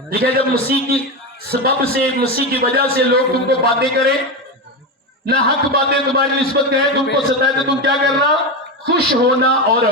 लिखा। जब मसीह की सबब से, मसीह की वजह से लोग तुमको बातें करें, ना हक बातें तुम्हारी निस्बत करें, तुमको सताए, तो तुम क्या करना, खुश होना। और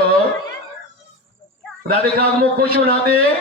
खुदा के आदमों खुश होना दे।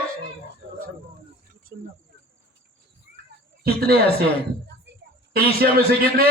कितने ऐसे हैं कलीसिया में से, कितने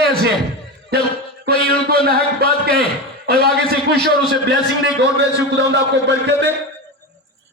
ऐसे हैं जब कोई उनको नाहक बात कहे और आगे से खुश और उसे blessing they, God bless you, खुदा आपको बरकत दे।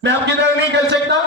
मैं आपकी तरह नहीं कर सकता।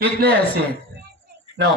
कितने ऐसे हैं? नो,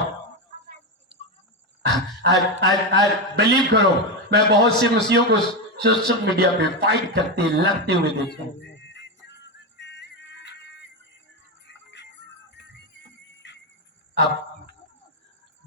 आज बिलीव करो, मैं बहुत से मसीहों को सोशल मीडिया पे फाइट करते लड़ते हुए देखता हूं।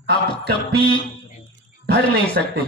आप कभी भर नहीं सकते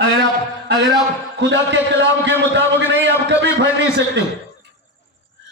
अगर आप खुदा के कलाम के मुताबिक नहीं, आप कभी भर नहीं सकते।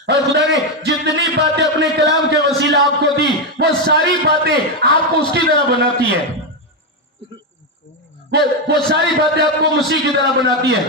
और खुदा ने जितनी बातें अपने कलाम के वसीला आपको दी, वो सारी बातें आपको उसकी तरह बनाती है। वो सारी बातें आपको मसीह की तरह बनाती है।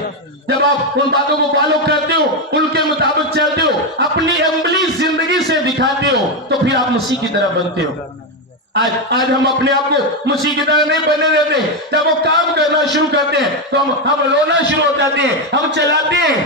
जब आप उन बातों को फॉलो करते हो, उनके मुताबिक चलते हो, अपनी अम्बली जिंदगी से दिखाते हो, तो फिर आप मसीह की तरह बनते हो। आज हम अपने आप को मसीह की तरह नहीं बने रहते। जब वो काम करना शुरू करते हैं तो हम रोना शुरू हो जाते हैं, हम चलाते हैं।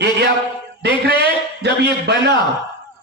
ये आप देख रहे हैं, जब ये बना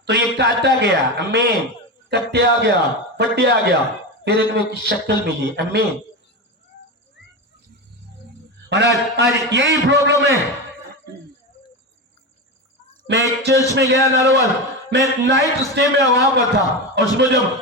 तो ये काटा गया, आमीन, कट्या गया, फटिया गया, फिर इनमें एक शक्ल मिली, आमीन। और आज यही प्रॉब्लम है। मैं एक चर्च में गया नारोवाल, मैं नाइट स्टे में वहां पर था, और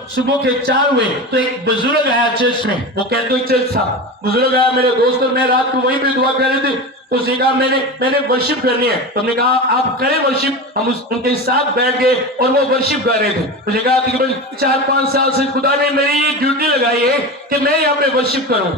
सुबह के 4 हुए तो एक बुजुर्ग आया चर्च में, वो कैथोलिक चर्च था, बुजुर्ग आया, मेरे दोस्त और मैं रात को वहीं पे दुआ कर रहे थे। उसने कहा मैंने वर्शिप करनी है, तो हमने कहा आप करें वर्शिप। हम उनके साथ बैठ गए और वो वर्शिप कर रहे थे। उसने कहा तकरीबन 4-5 साल से खुदा ने मेरी ये ड्यूटी लगाई है कि मैं यहाँ पे वर्शिप करूं।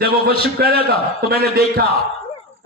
जब वो वर्शिप कर रहा था तो मैंने देखा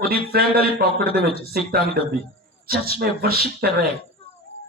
ਉਹਦੀ फ्रेंड वाली पॉकेट ਦੇ ਵਿੱਚ ਸਿੱਕਾ ਦੀ ਡੱਬੀ, चर्च में वर्शिप कर रहे हैं,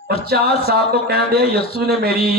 और 4 साल तो कह दे यीशु ने मेरी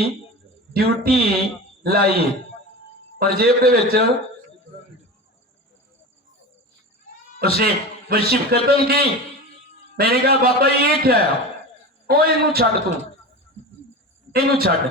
ड्यूटी लाई, और जेब ਦੇ ਵਿੱਚ उसने वर्शिप खत्म की। मैंने कहा बाबा ये क्या है? ओ इनू छड़ तू, इनू छड़,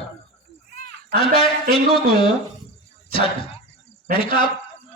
आंदा इनू तू छड़। मैंने कहा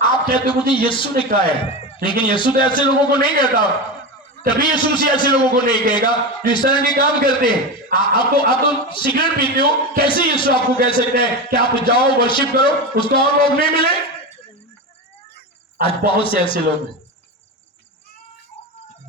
आप कहते हो मुझे यीशु ने कहा है, लेकिन यीशु तो ऐसे लोगों को नहीं कहता, कभी यीशु से ऐसे लोगों को नहीं कहेगा जो इस तरह के काम करते हैं। आप तो सिगरेट पीते हो, कैसे यीशु आपको कह सकते हैं कि आप जाओ वर्शिप करो, उसको और लोग नहीं मिले? आज बहुत से ऐसे लोग,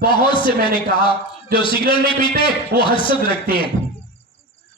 बहुत से मैंने कहा जो सिगरेट नहीं पीते वो हसद रखते हैं,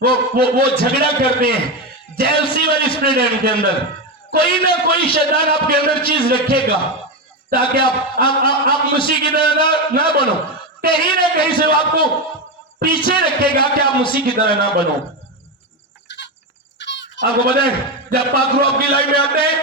वो झगड़ा करते हैं, जेलसी वाली स्पिरिट है उनके अंदर। कोई ना कोई शैतान आपके अंदर चीज रखेगा ताकि आप मसीह की तरह ना बनो, कहीं ना कहीं से आपको पीछे रखेगा कि आप मसीह की तरह ना बनो। आपको पता है जब पाक रूह आपकी लाइफ में आते हैं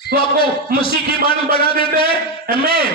तो आपको मसीह की मान बना देते हैं। आमीन।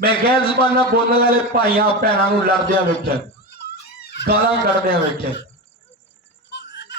मैं गैर जुबाना बोलने वाले भाइयों भैनों लड़दे वेख्या, गालां कढ़दे वेख्या,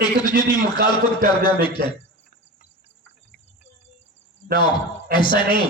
एक दूजे की मुखालफत करदे वेख्या। नो, ऐसा नहीं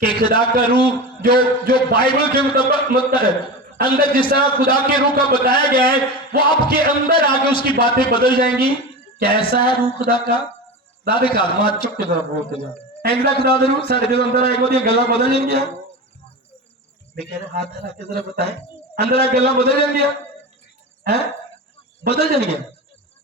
कि खुदा का रूह जो बाइबल के मुताबिक अंदर जिस तरह खुदा के रूह का बताया गया है वो आपके अंदर आके उसकी बातें बदल जाएंगी। कैसा है रूह खुदा का? दादे का आत्मा चुप के तरफ बोलते जाओ ऐसा खुदा का रूह साढ़े जो अंदर आएगा वो गल्ला बदल जाएंगी। मैं कह रहा हाथ हला के जरा बताए, अंदर आके गल्ला बदल जाएंगी हैं, बदल जाएंगी,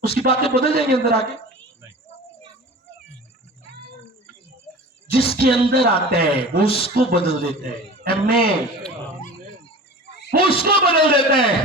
उसकी बातें बदल जाएंगी अंदर आके। जिसके अंदर आता है वो उसको बदल देता है। आमीन। वो उसको बदल देता है,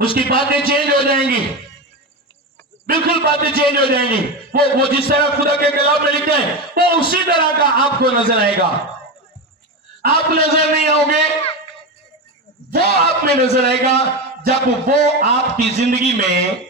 उसकी बातें चेंज हो जाएंगी, बिल्कुल बातें चेंज हो जाएंगी। वो जिस तरह खुदा के कलाम में लिखा है वो उसी तरह का आपको नजर आएगा। आप नजर नहीं आओगे, वो आप में नजर आएगा जब वो आपकी जिंदगी में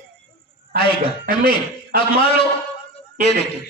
आएगा। आमीन। अब मान लो ये देखिए,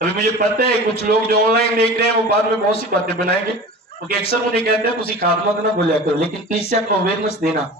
अभी मुझे पता है कुछ लोग जो ऑनलाइन देख रहे हैं वो बाद में बहुत सी बातें बनाएंगे, क्योंकि अक्सर मुझे कहते हैं तुसी खात्मा तो ना बोलिया करो, लेकिन कलीसिया को अवेयरनेस देना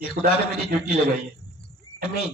ये खुदा ने मेरी ड्यूटी लगाई है। आमीन।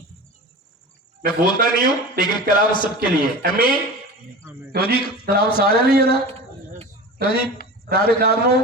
मैं बोलता नहीं हूं लेकिन कलाम सबके लिए। आमीन। क्यों जी? कलाम सारे लिए ना, क्यों जी? सारे कारणों।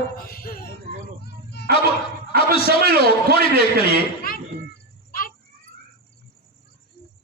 अब समझ लो थोड़ी देर के लिए,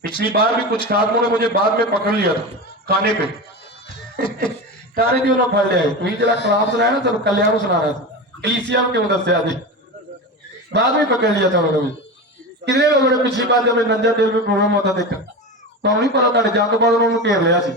पिछली बार भी कुछ खात्मों ने मुझे बाद में पकड़ लिया था खाने पे खाने क्यों ना फड़ लिया तुम जरा कलाम सुनाया ना, चलो कल्याण सुना रहा था, कलीसिया क्यों दस आज बाद में पकड़ लिया था उन्होंने। कितने लोगों ने पिछली बार जब नंजा देव में प्रोग्राम होता देखा तो नहीं पता था, जाने के बाद उन्होंने घेर लिया सी।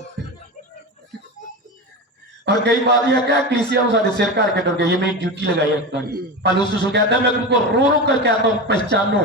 और कई बार यह क्या कलीसिया साढ़े सिर करके डर गई, ये मेरी ड्यूटी लगाई है खुदा ने। पालूस कहता है मैं तुमको रो रो कर कहता हूँ पहचानो।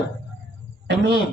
आमीन।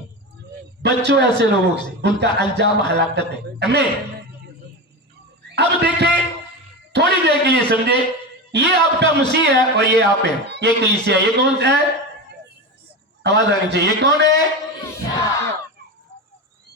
बच्चों ऐसे लोगों से, उनका अंजाम हलाकत है। आमीन। अब देखें थोड़ी देर के लिए समझे, ये आपका मसीह है और ये आप है, ये कलीसिया। ये कौन है? आवाज आनी चाहिए, ये कौन है?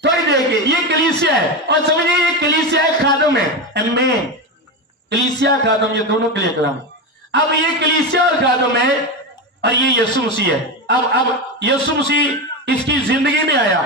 थोड़ी देर के ये कलीसिया है, और समझिए ये कलीसिया है, खादम है। आमीन। कलीसिया खादम ये दोनों के लिए कलाम। अब ये कलीसिया और खादम है और ये यीशु मसीह है। अब यीशु मसीह इसकी जिंदगी में आया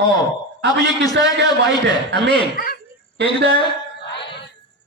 और अब ये किस तरह का वाइट है। आमीन। कहता है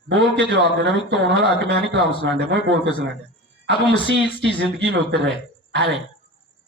बोल के जवाब देना, भी तो हला के मैं नहीं कलाम सुना दे, मैं बोल के सुना दे। अब मसीह इसकी जिंदगी में उतर रहे आ रहे।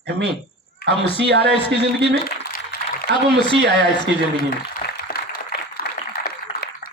आमीन। अब मसीह आ रहा है इसकी जिंदगी में, अब मसीह आया इसकी जिंदगी में।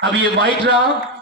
अब ये वाइट रहा,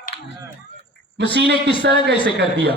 मसीह ने किस तरह का इसे कर दिया।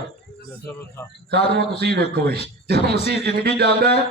खादमों तुसी देखो जब मसीह जिंदगी जाता है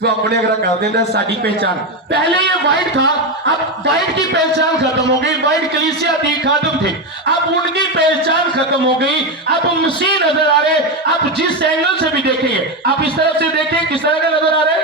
तो अपने अगर कर देता साड़ी पहचान। पहले ये व्हाइट था, अब व्हाइट की पहचान खत्म हो गई। व्हाइट कलीसिया थी, खादिम थे, अब उनकी पहचान खत्म हो गई। अब मसीह नजर आ रहे। अब जिस एंगल से भी देखेंगे, आप इस तरफ से देखें, किस तरह का नजर आ रहा है?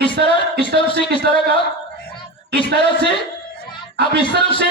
इस तरफ से किस तरह का? इस तरफ से, अब इस तरफ से,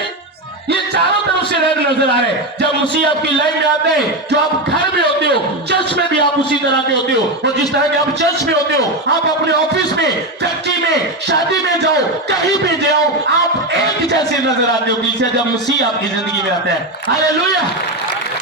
ये चारों तरफ से रेड नजर आ रहे हैं। जब मसीह आपकी लाइफ में आते हैं, जो आप घर में होते हो, चर्च में भी आप उसी तरह के होते हो। और जिस तरह के आप चर्च में होते हो, आप अपने ऑफिस में, फैक्ट्री में, शादी में जाओ, कहीं भी जाओ, आप एक जैसे नजर आते हो कि जब मसीह आपकी जिंदगी में आता है। हालेलुया।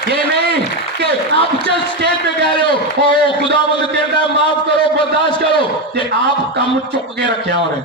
ये नहीं कि आप चर्च स्टेज पे कह रहे हो, ओ खुदावंद कहता है माफ करो, बर्दाश्त करो, कि आप कम चुक के रखे हो।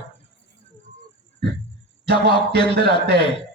जब आपके अंदर आते हैं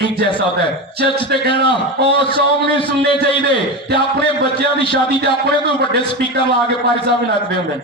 एक जैसा होता है। चर्च ते कहना और सॉन्ग नहीं सुनने चाहिए ते अपने बच्चों की शादी ते अपने कोई बड़े स्पीकर ला के भाई साहब नाचते होंगे।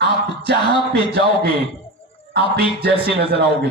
आप जहां पे जाओगे आप एक जैसे नजर आओगे,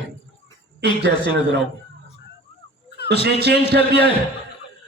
एक जैसे नजर आओगे। उसने चेंज कर दिया है।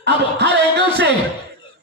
अब हर एंगल से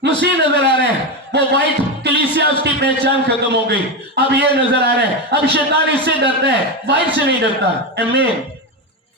मसीह नजर आ रहे हैं। वो व्हाइट कलीसिया, उसकी पहचान खत्म हो गई। अब ये नजर आ रहे हैं। अब शैतान इससे डरता है, व्हाइट से नहीं डरता। आमीन।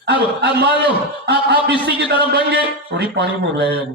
अब मान लो आप इसी की तरफ बन गए, थोड़ी पानी बोल रहे हैं।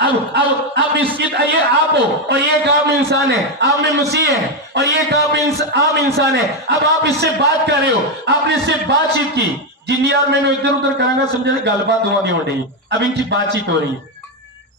अब इसकी ये आप हो और ये एक आम इंसान है, आप में मसीह है और ये एक आम इंसान है। अब आप इससे बात कर रहे हो, आपने इससे बातचीत की। जिंदी यार मैंने इधर उधर करांगा समझे गलबात हुआ नहीं हो रही। अब इनकी बातचीत हो रही है,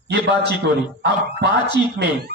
ये बातचीत हो रही। अब बातचीत में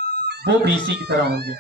वो भी इसी की तरह होंगे।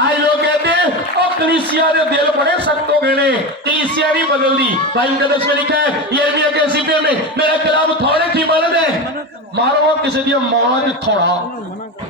आज लोग कहते हैं और कलीसिया ने दिल बड़े सख्त हो गए, कलीसिया नहीं बदल दी। भाई मुकद्दस में लिखा है यिर्मयाह के सीफे में, मेरा कलाम थोड़े की मानद है, मारो किसी दिया मौला जो थोड़ा।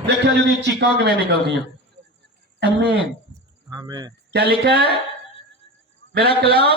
देखिए जो चीका किमें निकल दी। आमीन। क्या लिखा है? मेरा कलाम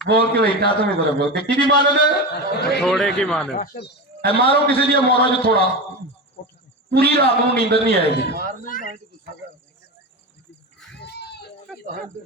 बोल के भाई क्या तुम्हें बोले बोल के की मानद है? थोड़े की मानद। मारो किसी दिया मौला जो थोड़ा, पूरी रात को नींद नहीं आएगी।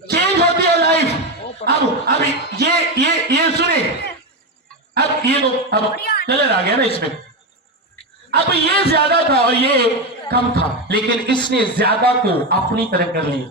चेंज होती है लाइफ। अब ये सुने, अब ये तो अब कलर आ गया ना इसमें। अब ये ज्यादा था और ये कम था, लेकिन इसने ज्यादा को अपनी तरह कर लिया।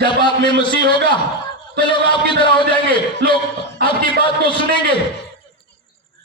जब आप में मसीह होगा तो लोग आपकी तरह हो जाएंगे, लोग आपकी बात को सुनेंगे,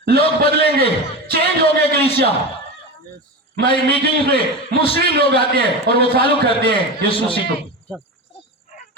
लोग बदलेंगे, चेंज हो गए कलीसिया। हमारी मीटिंग में मुस्लिम लोग आते हैं और वो फॉलो करते हैं यीशु मसीह को,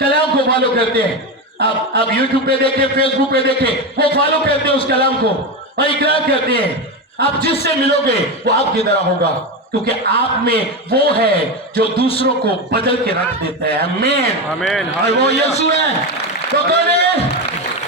कलाम को फॉलो करते हैं। आप यूट्यूब पे देखें, फेसबुक पे देखें, वो फॉलो करते हैं उस कलाम को और इकरार करते हैं। आप जिससे मिलोगे वो आपकी तरह होगा, क्योंकि आप में वो है जो दूसरों को बदल के रख देता है। आमीन। आमीन। और वो यीशु है। तो कौन है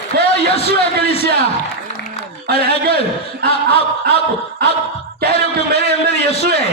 वो? यीशु है कलीसिया। और अगर आप कह रहे हो कि मेरे अंदर यीशु है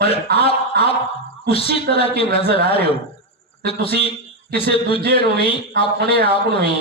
और आप उसी तरह के नजर आ रहे हो, तो तुसी किसी दूजे ਨੂੰ ਵੀ अपने आप ਨੂੰ ਵੀ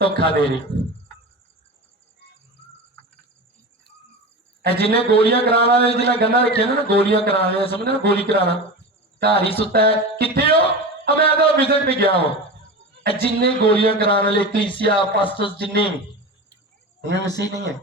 धोखा दे रहे। जिन्हें गोलियां कराना वाले, जिन्हें गंदा रखे ना गोलियां कराने, समझे ना, गोली कराना। घर ही सुता है, कितने हो? अब मैं तो विजिट पे गया हूं। जिन्हें गोलियां कराने वाले कलीसिया पास्टर्स जिन्हें भी, उनमें मसीह नहीं है।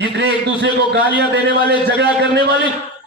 जितने एक दूसरे को गालियां देने वाले, झगड़ा करने वाले,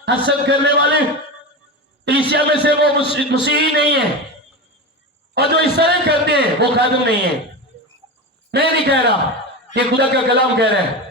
हसद करने वाले, कलीसिया में से वो मसीह ही नहीं है। और जो इस तरह करते हैं वो खादिम नहीं है। मैं नहीं कह रहा, ये खुदा का कलाम कह रहा है।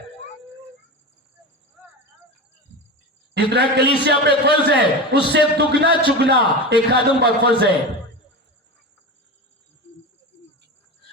जितना कलीसिया पे फर्ज है उससे दुगना चुगना एक खादिम पर फर्ज है।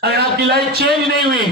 अगर आपकी लाइफ चेंज नहीं हुई,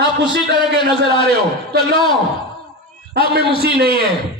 आप उसी तरह के नजर आ रहे हो, तो नो, आप में मसीह नहीं है।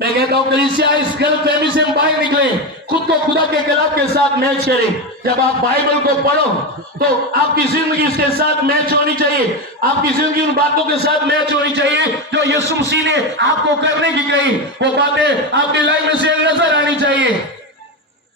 मैं कहता हूं कलीसिया इस गलत फहमी से बाहर निकले, खुद को खुदा के कलाम के साथ मैच करें। जब आप बाइबल को पढ़ो तो आपकी जिंदगी इसके साथ मैच होनी चाहिए। आपकी जिंदगी उन बातों के साथ मैच होनी चाहिए जो यीशु मसीह ने आपको करने की कही। वो बातें आपकी लाइफ में से नजर आनी चाहिए।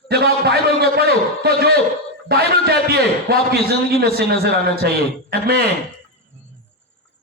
जब आप बाइबल को पढ़ो तो जो बाइबल कहती है वो आपकी जिंदगी में से नजर आना चाहिए। आमीन।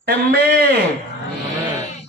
आमीन।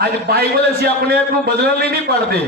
आज बाइबल असी अपने आप को बदलने नहीं पढ़ते,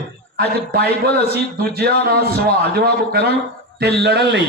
आज बाइबल असी दूजियां नाल सवाल जवाब करन ते लड़न लई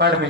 पढ़ने,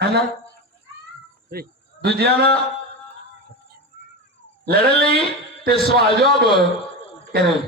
है ना? दूजिया ना लड़न लगी ते सवाल जवाब करें।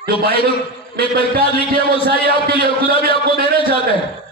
जो बाइबल में बरकत लिखी है वो सारी आपके लिए, खुदा भी आपको देना चाहता है,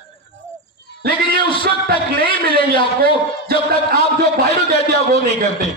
लेकिन ये उस वक्त तक नहीं मिलेंगे आपको जब तक आप जो बाइबल कहते हैं वो नहीं करते।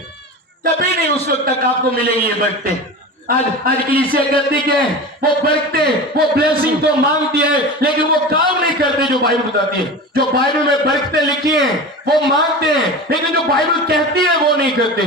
कभी नहीं उस वक्त तक आपको मिलेंगे ये बरकतें। आज कलीसिया करती क्या है, वो बरकते, वो ब्लेसिंग तो मांगती है लेकिन वो काम नहीं करते जो बाइबल बताती है। जो बाइबल में बरकतें लिखी हैं वो मांगते हैं, लेकिन जो बाइबल कहती है वो नहीं करते।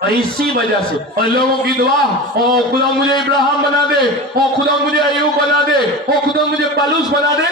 और इसी वजह से और लोगों की दुआ, ओ खुदा मुझे इब्राहिम बना दे, ओ खुदा मुझे अय्यूब बना दे, ओ खुदा मुझे पौलुस बना दे।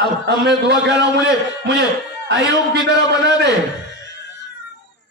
अब मैं दुआ कर रहा हूं मुझे अय्यूब की तरह बना दे,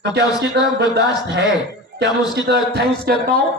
तो क्या उसकी तरह बर्दाश्त है? क्या मैं उसकी तरह थैंक्स कहता हूं?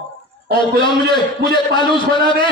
और खुदा मुझे पौलुस बना दे,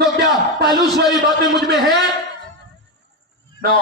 तो क्या पौलुस वाली बातें मुझ में है? नो।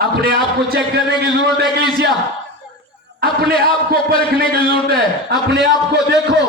अपने आप को चेक करने की जरूरत है कलीसिया, अपने आप को परखने की जरूरत है। अपने आप को देखो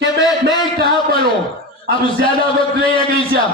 कि मैं कहां पर हूं। अब ज्यादा वक्त नहीं है कलीसिया,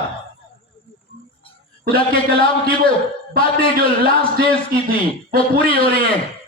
खुदा के कलाम की वो बातें जो लास्ट डेज की थी वो पूरी हो रही हैं।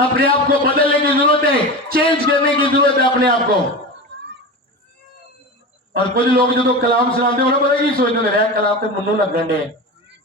अपने आप को बदलने की जरूरत है, चेंज करने की जरूरत है अपने आप को। और कुछ लोग जो तो कलाम सुनाते हो ना, पता की सोचते रहे कलाम ते मुन्नू लगन दे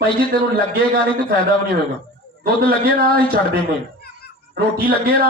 भाई, जी तेन लगेगा नहीं तो फायदा भी नहीं होगा। दुध लगे ना ही छड़ देंगे, रोटी लगे ना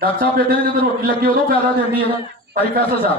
डॉक्टर साहब कहते हैं जो रोटी लगे उदो फायदा देती है ना भाई, कैसा साहब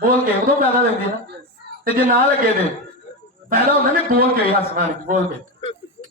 बोल के उदो फायदा देती है ना, ते जे ना लगे तो फायदा होता नहीं बोल के हंसना बोल के।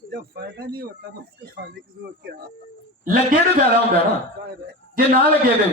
जब फायदा नहीं होता तो उसको खाने की जरूरत क्या? लगे तो फायदा होता है ना, जे ना लगे तो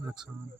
नुकसान।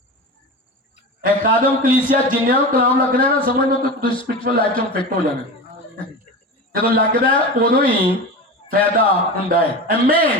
एक आदम कलीसिया जिन्हें कलाम लग रहा है ना, समझ लो तो स्पिरिचुअल लाइफ में फिट हो जाना। जो लगता है उदो ही फायदा होता है। आमीन।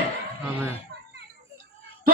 तो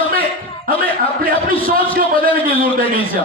हमें अपनी सोच को बदलने की जरूरत है कलीसिया,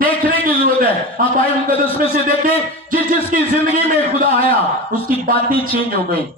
देखने की जरूरत है। आप बाइबल मुकद्दस में से देखें, जिसकी जिंदगी में खुदा आया उसकी बातें चेंज हो गई।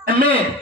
आमीन।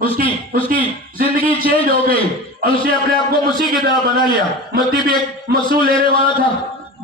उसकी जिंदगी चेंज हो गई और उसने अपने आप को मसीह की तरह बना लिया। मत्ती भी एक मसूल लेने वाला था,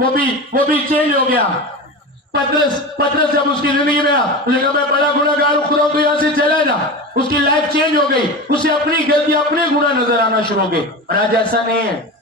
वो भी चेंज हो गया। पतरस जब उसकी जिंदगी में आया, उसने कहा मैं बड़ा गुनाहगार हूं, खुदा तो यहां से चला जा। उसकी लाइफ चेंज हो गई, उसे अपनी गलती अपने गुनाह नजर आना शुरू हो गए। और आज ऐसा नहीं है,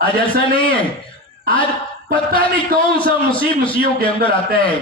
आज ऐसा नहीं है। आज पता नहीं कौन सा मसीहों के अंदर आता है,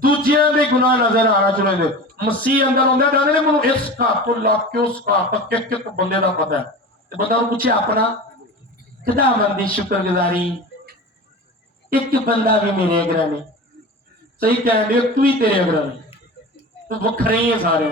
दूजिया के गुनाह नजर आना शुरू हो गए। मसीह अंदर आंदा जाने मैं इसका तो लाख के उसका पक्के तो बंदे का पता है, तो बंदा पूछे अपना खुदावंदी शुक्रगुजारी एक बंदा भी मेरे अगरा नहीं सही कह रहे, एक भी तेरे अगरा नहीं, तो वखरे ही है सारे।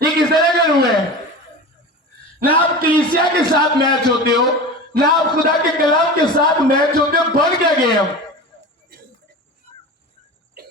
ये किस तरह का रूह है? ना आप कलीसिया के साथ मैच होते हो, ना आप खुदा के कलाम के साथ मैच होते हो, बढ़ क्या गए हम?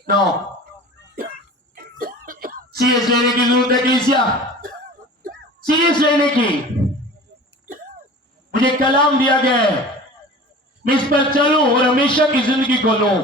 नो। सीरियस लेने की जरूरत है कलीसिया, सीरियस लेने की। मुझे कलाम दिया गया है, मैं इस पर चलूं और हमेशा की जिंदगी को लूं।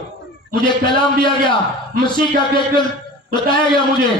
मुझे कलाम दिया गया, मसीह का कैरेक्टर बताया गया मुझे,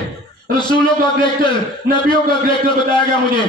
रसूलों का कैरेक्टर, नबियों का कैरेक्टर बताया गया मुझे,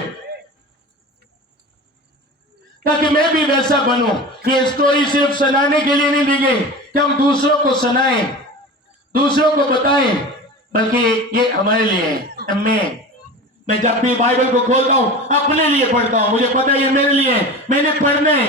ताकि मैं भी वैसा बनूं। ये स्टोरी सिर्फ सुनाने के लिए नहीं दी गई कि हम दूसरों को सुनाएं, दूसरों को बताएं, बल्कि ये हमारे लिए है। मैं जब भी बाइबल को खोलता हूं अपने लिए पढ़ता हूं, मुझे पता है ये मेरे लिए है, मैंने पढ़ना है।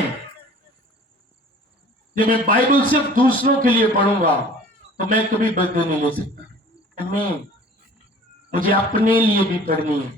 जब मैं बाइबल सिर्फ दूसरों के लिए पढ़ूंगा तो मैं कभी बदले नहीं ले सकता। मुझे अपने लिए भी पढ़नी है।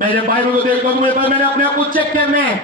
मैं जब बाइबल को देखता हूं तो मैंने अपने आप को चेक करना है।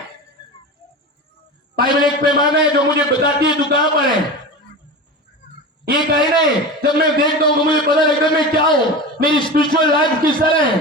बाइबल एक पैमाना है जो मुझे बताती है तू कहां पर है। ये कहीं नहीं, जब मैं देखता हूं तो मुझे पता लगता है मैं क्या हूं, मेरी स्पिरिचुअल लाइफ किस तरह है।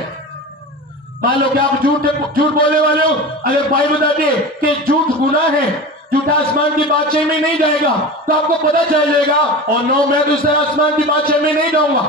मान लो कि आप झूठ बोलने वाले हो, अगर बाइबल बताती है कि झूठ गुनाह है, झूठा आसमान की बादशाही में नहीं जाएगा, तो आपको पता चल जाएगा और नो मैं दूसरे आसमान की बादशाही में नहीं जाऊंगा।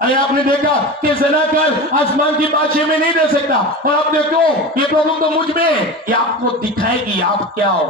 अरे आपने देखा कि ज़नाकार आसमान की बादशाही में नहीं दे सकता, और आप देखो ये प्रॉब्लम तो मुझ में है। ये आपको दिखाएगी आप क्या हो,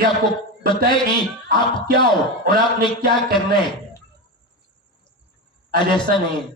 ये आपको बताएगी आप क्या हो और आपने क्या करना है। आज ऐसा नहीं है।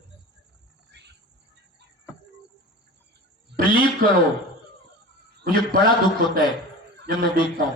बिलीव करो, मुझे बड़ा दुख होता है जब मैं देखता हूं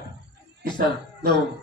इस तरह लोगों को।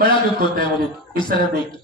बड़ा दुख होता है मुझे इस तरह देख के।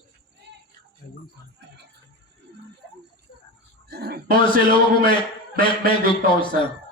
बहुत से लोगों को मैं देखता हूं इस तरह।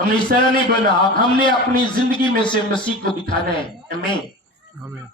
हमने इस तरह नहीं बना, हमने अपनी जिंदगी में से मसीह को दिखाना है। आमीन।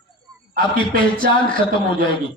आपकी पहचान खत्म हो जाएगी।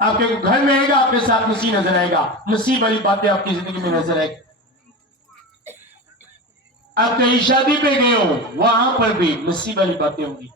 आपके घर में आएगा, आपके साथ मसीह नजर आएगा, मसीह वाली बातें आपकी जिंदगी में नजर आएगी। आप कहीं शादी पे गए हो, वहां पर भी मसीह वाली बातें होंगी।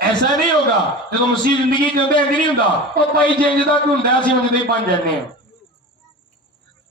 ऐसा नहीं होगा जो मसीह जिंदगी के अंदर नहीं होता और भाई जेंजदा क्यों होता है मुझे बन जाने हैं।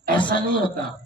ऐसा नहीं होता।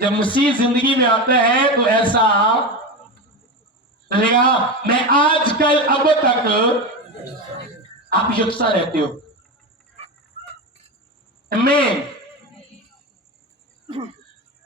जब मसीह जिंदगी में आता है तो ऐसा लगेगा मैं आजकल अब तक आप यकसा रहते हो। आमीन।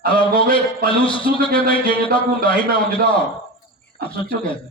अब आप कहोगे पलूस तो कहता है जेंजदा क्यों होता है मैं उनका, आप सोचो कैसे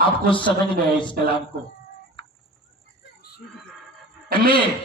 आपको समझ में इस कलाम को। आमीन।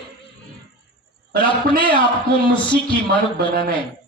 और अपने आप को मसीह की मानव बनाना है।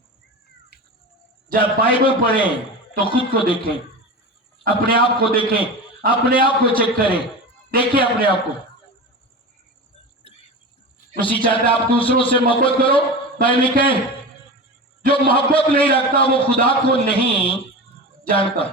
जब बाइबल पढ़ें तो खुद को देखें, अपने आप को देखें, अपने आप को चेक करें, देखें अपने आप को। मसीह चाहता है आप दूसरों से मोहब्बत करो। बाइबल लिखा है जो मोहब्बत नहीं रखता वो खुदा को नहीं जानता।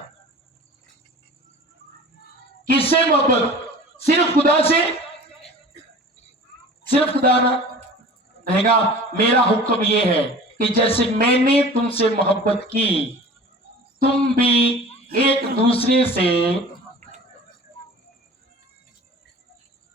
किससे मोहब्बत? सिर्फ खुदा से? सिर्फ खुदा ना रहेगा। मेरा हुक्म यह है कि जैसे मैंने तुमसे मोहब्बत की तुम भी एक दूसरे से।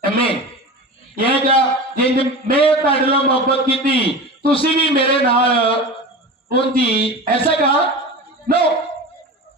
आमीन। यह जिंदे मैं तुहाडे नाल मोहब्बत की थी तुसी भी मेरे नाल उनकी, ऐसा कहा नो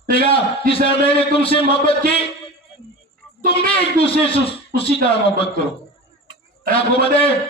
देखा जिस तरह मैंने तुमसे मोहब्बत की तुम भी एक दूसरे से उसी तरह मोहब्बत करो। और आपको पता है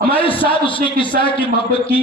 हमारे साथ उसने किस तरह की मोहब्बत की?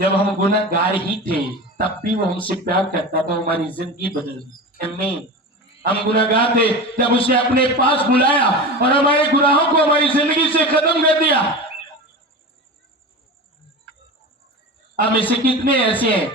जब हम गुनहगार ही थे तब भी वो हमसे प्यार करता था, हमारी जिंदगी बदल दी। आमीन। हम गुनहगार थे जब उसने अपने पास बुलाया और हमारे गुनाहों को हमारी जिंदगी से खत्म कर दिया। अब ऐसे कितने ऐसे हैं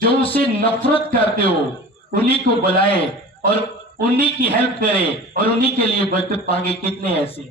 जो उनसे नफरत करते हो, उन्हीं को बुलाए और उन्हीं की हेल्प करें और उन्हीं के लिए बरकत मांगे। कितने ऐसे,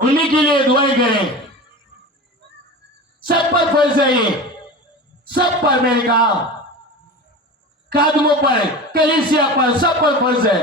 उन्हीं के लिए दुआएं करें। सब पर फर्ज है ये, सब पर। मैंने कहा कादमों पर, कलीसिया पर, सब पर फर्ज है।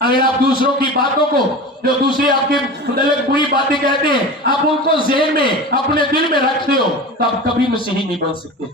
अगर आप दूसरों की बातों को, जो दूसरे आपके मतलब बुरी बातें कहते हैं, आप उनको ज़हन में अपने दिल में रखते हो तो आप कभी मसीही नहीं बन सकते।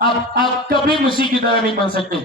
आप कभी मसीह की तरह नहीं बन सकते।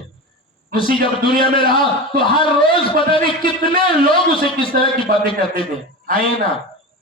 मसीह जब दुनिया में रहा तो हर रोज पता नहीं कितने लोग उसे किस तरह की बातें करते थे। आए ना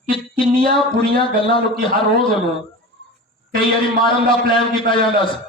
किन्निया बुरिया गल्लां लोग हर रोज कई बारी मारन का प्लान किया जाता था।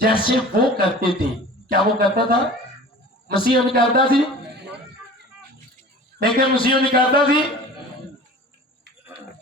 जैसे वो करते थे, क्या वो करता था? मसीह नहीं करता थी, लेकिन मसीह नहीं करता थी।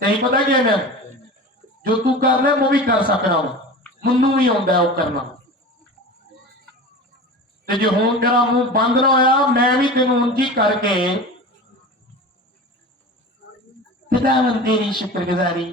नहीं पता क्या है जो तू करना है वो भी कर सकना हो, मनु भी आता है वो करना। ते जो हूं तेरा मुंह बंद ना होया मैं भी तेन उंजी करके खुदावन तेरी शुक्रगुजारी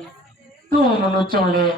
तू उन्होंने चुन ले।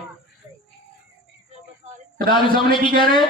खुदा के सामने की कह रहे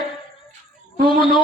तू मनु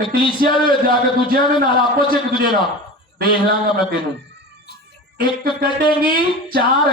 कलीसिया जाके दूजिया के नाल आपस एक दूजे नाल देख लांगा मैं तेनू एक कटेगी चार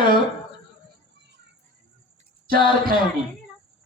खाएगी।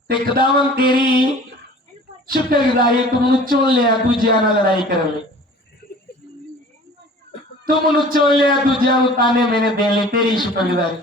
ते खुदावन तेरी शुक्रगुजारी तुम चुन लिया दूजिया नाल लड़ाई कर ले, तुम चुन लिया दूजिया ताने मैंने देने ले, तेरी शुक्रगुजारी।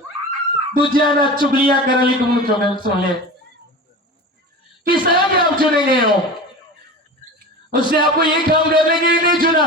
दूजिया नाल चुगलियां करने ली तुम सुन ले। किस तरह के आप चुने गए हो? उसने आपको ये काम करने के लिए नहीं चुना,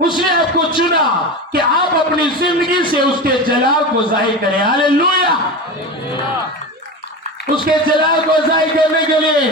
उसने आपको चुना कि आप अपनी जिंदगी से उसके जलाल को जाहिर करें। हालेलुया। उसके जलाल को जाहिर करने के लिए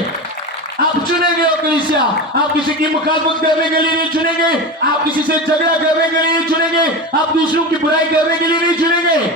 आप चुने गए हो कलीसिया। आप किसी की मुखालफत करने के लिए नहीं चुने गए, आप किसी से झगड़ा करने के लिए नहीं चुने गए, आप दूसरों की बुराई करने के लिए नहीं चुने गए।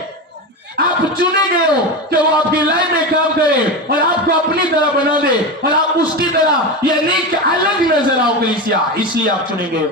आप चुने गए हो कि वो आपकी लाइफ में काम करे और आपको अपनी तरह बना दे और आप उसकी तरह यानी कि अलग नजर आओ कलीसिया, इसलिए आप चुने गए।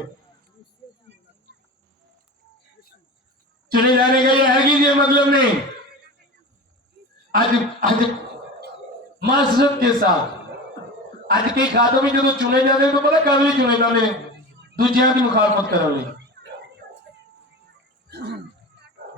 चुने जाने का ये हरगिज़ ये मतलब नहीं। आज माजरत के साथ आज के खातों में जो चुने जाते हैं तो बोला कर ली चुने जाते दूजिया की मुखालफत कर ली,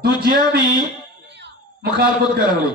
दूजिया की मुखालफत कर ली,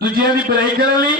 दूजिया की बुराई कर ली,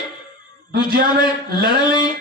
दूजिया में लड़ ली,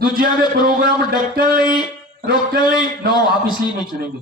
दूजिया के प्रोग्राम डकन ली रोकने ली। नो, आप इसलिए नहीं चुनेंगे।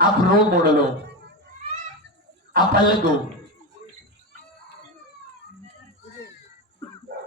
आप रोल मॉडल हो, आप अलग हो।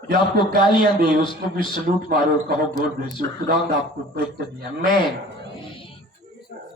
जो आपको गालियां दे उसको भी सलूट मारो, कहो गॉड ब्लेस यू, खुदा ने आपको बेहतर दिया। मैं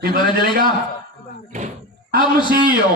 भी पता चलेगा आप मसीह हो।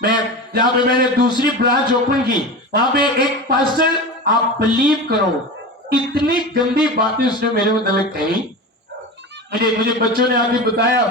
मैं जहां पे मैंने दूसरी ब्रांच ओपन की वहां पे एक पास्टर, आप बिलीव करो इतनी गंदी बातें उसने मेरे मुताबिक कही। मुझे बच्चों ने आके बताया,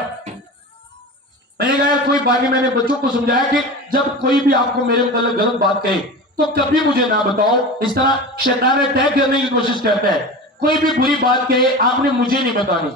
मैंने कहा कोई बात नहीं, मैंने बच्चों को समझाया कि जब कोई भी आपको मेरे मुताबिक गलत बात कहे तो कभी मुझे ना बताओ। इस तरह शैतान तय करने की कोशिश करता है, कोई भी बुरी बात कहे आपने मुझे नहीं बतानी।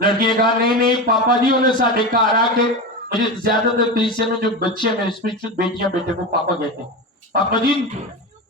लड़की ने कहा नहीं पापा जी, उन्हें साढ़े घर आके, मुझे ज्यादातर क्रिश्चियन में जो बच्चे हैं मेरे स्पिरिचुअल बेटियां बेटे को पापा कहते हैं, पापा जी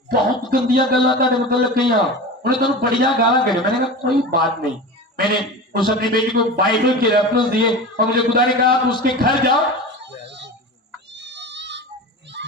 बहुत गंदिया गल्ला का मतलब कही, उन्हें तो बढ़िया गाला करे। मैंने कहा कोई बात नहीं। मैंने उस अपनी बेटी को बाइबल के रेफरेंस दिए और मुझे खुदा ने कहा आप उसके घर जाओ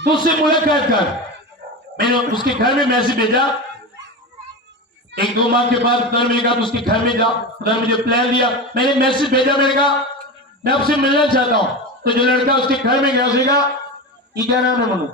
तो उससे मुलाकात कर। मैंने उसके घर में मैसेज भेजा, 1-2 माह के बाद खुदा ने कहा उसके घर में जाओ। खुदा ने मुझे प्लान दिया, मैंने मैसेज भेजा, मैंने कहा मैं आपसे मिलना चाहता हूं। तो जो लड़का उसके घर में गया उसने कहा ये क्या नाम है मनु।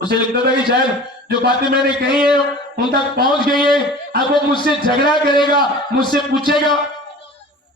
उसे लगता था कि शायद जो बातें मैंने कही है उन तक पहुंच गई है, अब वो मुझसे झगड़ा करेगा, मुझसे पूछेगा।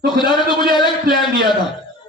तो खुदा ने तो मुझे अलग प्लान दिया था।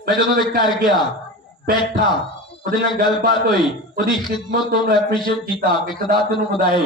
मैं तो कर गया, बैठा, गलबात हुई, खिदमत तो एप्रीशिएट किया कि खुदा तेन बधाए।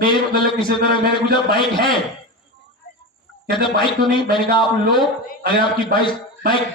मेरे मतलब किसी तरह मैंने पूछा बाइक है, कहते बाइक तो नहीं। मैंने कहा आप लो, अगर आपकी बाइक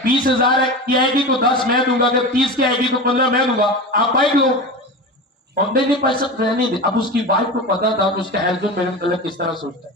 20,000 की आएगी तो 10 मैं दूंगा, अगर 30 की आएगी तो 15 मैं दूंगा, आप बाइक लो। और नहीं पैसा रहने दे। अब उसकी वाइफ को पता था कि उसका हस्बैंड मेरे मतलब किस तरह सोचता है।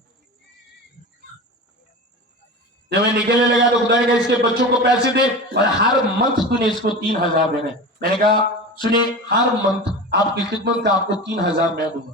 जब मैं निकलने लगा तो खुदा ने कहा इसके बच्चों को पैसे दे और हर मंथ तूने इसको 3,000 देने। मैंने कहा सुनिए, हर मंथ आपकी खिदमत का आपको 3,000 मैं दूंगा।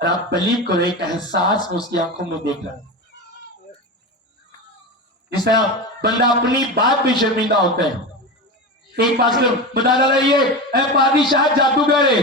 और आप बिलीव करो, एक एहसास उसकी आंखों में देख रहा है। जिस तरह बंदा अपनी बात पे शर्मिंदा होता है। एक पास्टर बता रहा है ये पादरी शायद जादूगर है,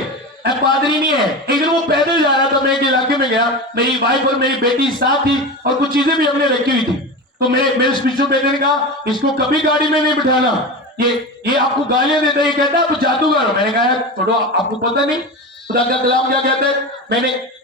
पादरी नहीं है। एक दिन वो पैदल जा रहा था, मैं एक इलाके में गया, मेरी वाइफ और मेरी बेटी साथ थी और कुछ चीजें भी हमने रखी हुई थी। तो मेरे स्पिरिचुअल बेटे ने कहा इसको कभी गाड़ी में नहीं बिठाना, ये आपको गालियां देता है, ये कहता है आप जादूगर हो। मैंने कहा छोड़ो, आपको पता नहीं खुदा का कलाम क्या कहता है।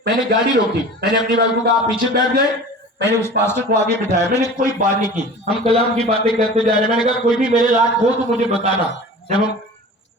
मैंने गाड़ी रोकी, मैंने अपनी वाइफ को कहा आप पीछे बैठ गए, मैंने उस पास्टर को आगे बिठाया, मैंने कोई बात नहीं की, हम कलाम की बातें करते जा रहे। मैंने कहा कोई भी मेरे लायक हो तो मुझे बताना। जब हम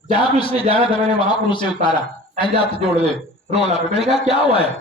जहां भी उसने जाना था मैंने वहां पर उसे उतारा, हाथ जोड़ दे, रोना पे। मैंने कहा क्या हुआ है,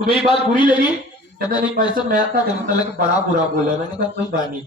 तो मेरी बात बुरी लगी? कहता नहीं भाई साहब मैं था मतलब बड़ा बुरा बोला। मैंने कहा कोई बात नहीं,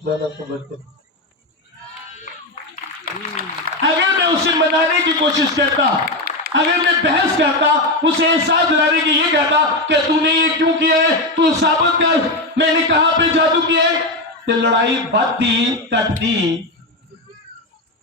अगर मैं उसे मनाने की कोशिश करता, अगर मैं बहस करता, उसे एहसास दिलाने की ये कहता कि तूने ये क्यों किया है, तू साबित कर मैंने कहां पे जादू किया है, तो लड़ाई बढ़ती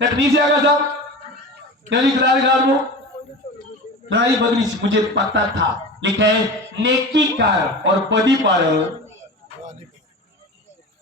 कटनी से आगा साहब लड़ाई बदली सी। मुझे पता था, लिखा है नेकी कार और बदी पर।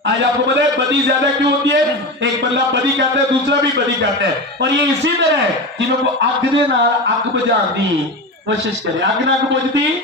आज आपको पता है बदी ज्यादा क्यों होती है? एक बंदा बदी करता है, दूसरा भी बदी करता है, और ये इसी तरह है जिन्हों को अग दे ना अग बुझा दी कोशिश करे। अग ना अग बुझती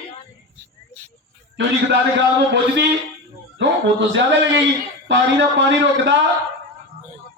क्यों जी? खुदा ने कहा वो बुझती तो वो तो ज्यादा लगेगी। पानी ना पानी रोकता,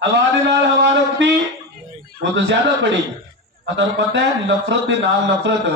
हवा दे नाल हवा रोकती, वो तो ज्यादा पड़ेगी। अगर पता है नफरत के नाल नफरत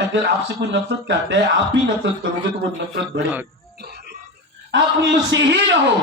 अगर आपसे कोई नफरत करता है, आप भी नफरत करोगे तो वो नफरत बढ़ेगी। आप मसीही रहो,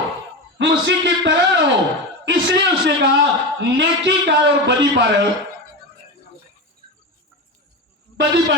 मसीह की तरह रहो। इसलिए उसने कहा नेकी का और बदी पर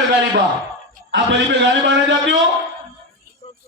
गाली बा। आप बदी पे गाली बारना चाहते हो?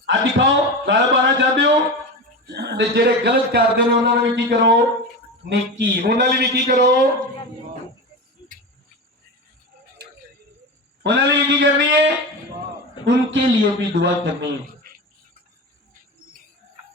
आ दिखाओ गल पाना चाहते हो ते जेड़े गलत करते हैं उन्होंने भी की करो नेकी उन्होंने भी की करो उन्होंने भी की करनी है उनके लिए भी दुआ करनी है।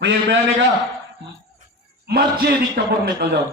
मुझे एक बहन ने कहा मर्जे दी कब्र निकल जाओ।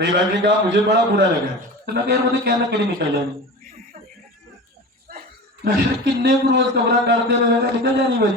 मेरी वाइफ ने कहा मुझे बड़ा बुरा लगा तो मैं कह मुझे कहना कहीं निकल जानी किन्ने रोज कब्र करते रहे निकल जानी भाई।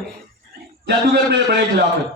जादूगर मेरे बड़े खिलाफ है।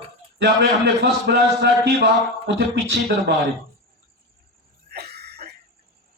जब हमने फर्स्ट ब्रांच स्टार्ट की वहां उसे पीछे दरबार है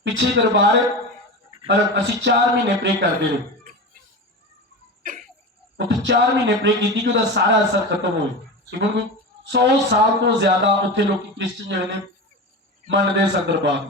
पीछे दरबार है और असि 4 महीने प्रे करते रहे। उसे 4 महीने प्रे की थी कि सारा असर खत्म हो 100 साल तो ज्यादा उत्थे लोग क्रिश्चियन जड़े ने मानते सन दरबार।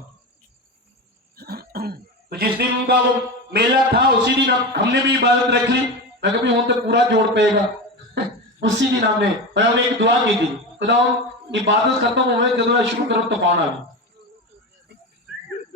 तो जिस दिन उनका वो मेला था उसी दिन हमने भी इबादत रख ली। मैं कभी हूं तो पूरा जोड़ पेगा उसी दिन हमने एक दुआ की थी खुदा इबादत खत्म हो गई जब शुरू करो तूफान आ गया।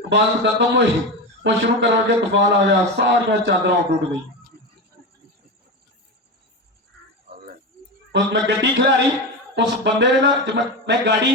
इबादत खत्म हुई वो शुरू करोगे तूफान आ गया सारिया चादर टूट गई। मैं गड्डी खिलाड़ी उस बंदे ने ना जब मैं गाड़ी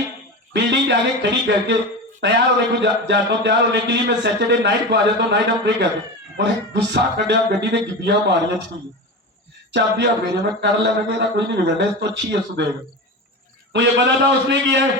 बिल्डिंग के आगे खड़ी करके तैयार होने को जाता हूँ। तैयार होने के लिए मैं सैटरडे नाइट को आ जाता हूँ। नाइट हम प्रे करते और गुस्सा कटिया गड्डी ने गिब्बियां मारिया चाहिए चाबियां मेरे मैं कर लेना कोई नहीं बिगड़ना तो अच्छी है सुधेगा। मुझे पता था उसने किया है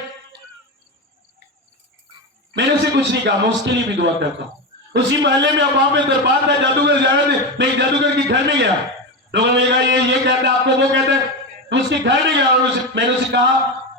मैंने से कुछ नहीं कहा मैं उसके लिए भी दुआ करता हूँ। उसी मोहल्ले में अब वहां पे दरबार था जादूगर जा रहे थे मैं एक जादूगर के घर में गया। लोगों ने कहा ये कहता है आपको वो कहता है तो उसके घर में गया और मैंने उसे कहा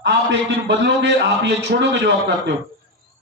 आप एक दिन बदलोगे आप ये छोड़ोगे जो आप करते हो।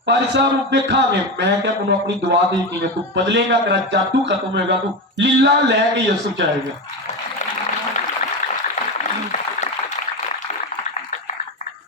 पारी साहब देखा मैं क्या तुम अपनी दुआ दी कि तू बदलेगा तेरा जादू खत्म होगा तू लीला लैके यसु चाहेगा।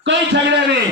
कोई झगड़ा नहीं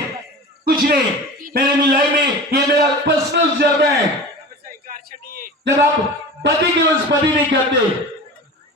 कुछ नहीं मेरे लाइफ में ये मेरा पर्सनल तजुर्बा है। जब आप पति की पति नहीं करते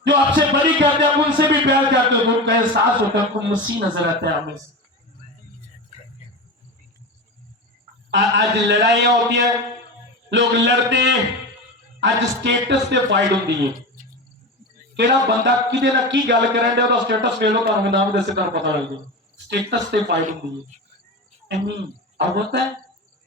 जो आपसे बड़ी करते हैं आप उनसे भी प्यार करते हो तो उनका एहसास होता है आपको मसीह नजर आता है हमें। आज लड़ाइयां होती है लोग लड़ते हैं आज स्टेटस पे फाइट होती है केड़ा बंदा किदे ना की गल करन दे स्टेटस वेख लो तुहानू नाम दसे तुहानू पता लग जाए स्टेटस पे फाइट होती है। एनी अब होता है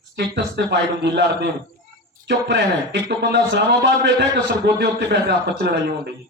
स्टेटस पे फाइट होती है लड़ते हैं चुप रहना है। एक तो बंदा इस्लामाबाद बैठा है कि सरगोदे उत्ते बैठे आपस च लड़ाई हो रही है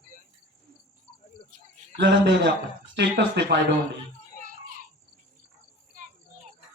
लड़न दे आप स्टेटस पे फाइट हो रही है।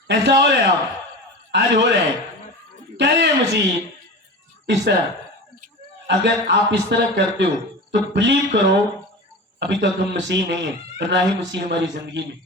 ऐसा हो रहा है आज हो रहे हैं कह रहे हैं मसीह इस तरह अगर आप इस तरह करते हो तो बिलीव करो अभी तक तुम मसीह नहीं है और ना ही मसीह हमारी जिंदगी में।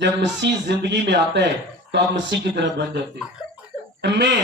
जब मसीह जिंदगी में आता है तो आप मसीह की तरफ बन जाते हो। मैं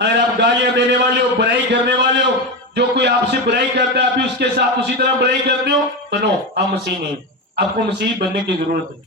अगर आप गालियां देने वाले हो बुराई करने वाले हो जो कोई आपसे बुराई करता है आप भी उसके साथ उसी तरह बुराई करते हो तो नो आप मसीह नहीं आपको मसीह बनने की जरूरत है।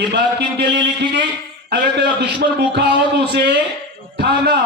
ये बात किन के लिए लिखी गई अगर तेरा दुश्मन भूखा हो तो उसे खाना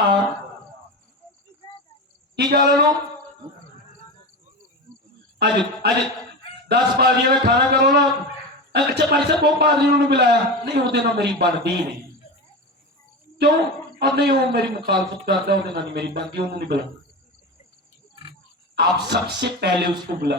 की कारण आज 10 पारियों में खाना करो ना। अच्छा भाई साहब वो पारियों ने बुलाया नहीं वो देना मेरी बनती ही नहीं क्यों और नहीं वो मेरी मुखालफत करता है नहीं मेरी बनती उन्होंने नहीं बुला। आप सबसे पहले उसको बुला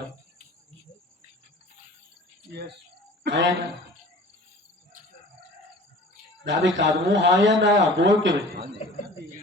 दादी खा दूं हाँ या ना बोल के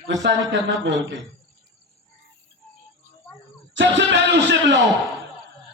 गुस्सा नहीं करना बोल के सबसे पहले उससे बुलाओ।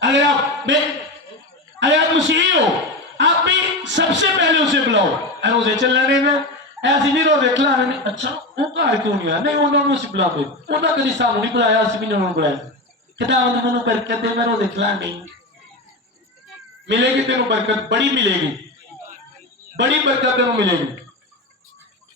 अगर आप मसीही हो आप भी सबसे पहले उसे बुलाओ अरे उसे चलना देना ऐसी नहीं रो देख ला नहीं अच्छा वो घर क्यों नहीं आया नहीं उन्होंने उसे बुला दो उन्होंने कभी सानू नहीं बुलाया असं भी नहीं उन्होंने बुलाया कहता मैंने बरकत दे मैं देख ला नहीं मिलेगी तेन बरकत बड़ी मिलेगी बड़ी बरकत तेन मिलेगी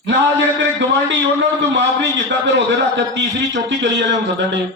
ना जो तेरे गवांढी उन्होंने तू माफ नहीं किया फिर होते रख तीसरी चौथी गली वाले सदन ने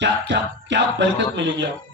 क्या क्या क्या बरकत मिलेगी आपको।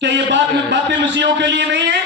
क्या ये बातें मसीहों के लिए नहीं है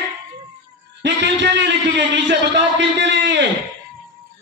ये किन के लिए लिखी गई नीचे बताओ किन के लिए।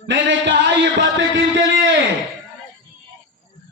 मैंने कहा ये बातें किन के लिए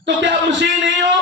तो क्या आप मसीह नहीं हो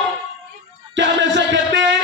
क्या हम ऐसा करते हैं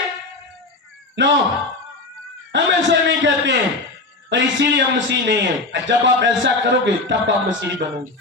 नो हम ऐसा नहीं करते हैं और इसीलिए हम मसीह नहीं है। जब आप ऐसा करोगे तब आप मसीह बनोगे।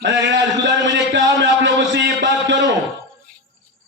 और अगर आज खुदा ने मुझे कहा मैं आप लोगों से ये बात करूं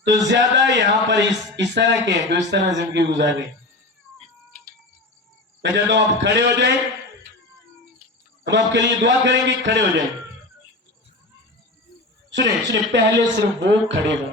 तो ज्यादा यहां पर इस तरह के तो इस तरह जिंदगी गुजारे। मैं चाहता हूं आप खड़े हो जाएं, हम आपके लिए दुआ करेंगे, खड़े हो जाएं। सुनिए सुनिए, पहले सिर्फ वो खड़े हों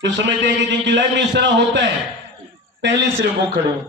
जो समझते हैं कि जिनकी लाइफ में इस तरह होता है, पहले सिर्फ वो खड़े हो।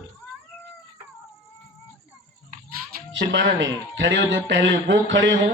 शर्माना नहीं, खड़े हो जाए, पहले वो खड़े हो।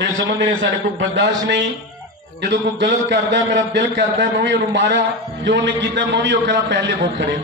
मेरे समझ ने सारे को बर्दाश्त नहीं, जो कोई गलत करता है मेरा दिल करता है मैं भी उन्हें मारा, जो उन्हें किया मैं भी वो करा। पहले वो खड़े,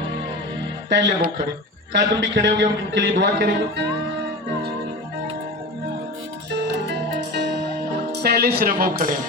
पहले वो खड़े। क्या तुम भी खड़े होगे, हम उनके लिए दुआ करेंगे। पहले सिर्फ वो खड़े हो,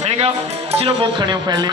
मैंने कहा सिर्फ वो खड़े हो पहले।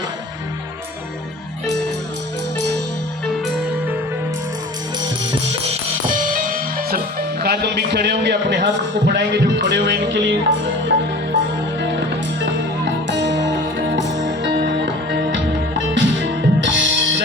सब खातुम भी खड़े होंगे, अपने हाथ को बढ़ाएंगे जो खड़े हुए इनके लिए।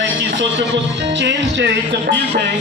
इनकी सोचों को चेंज करें, तब्दील करें।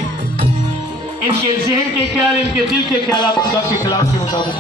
इनके जहन के ख्याल, इनके दिल के ख्याल आप खुदा के खिलाफ के मुताबिक।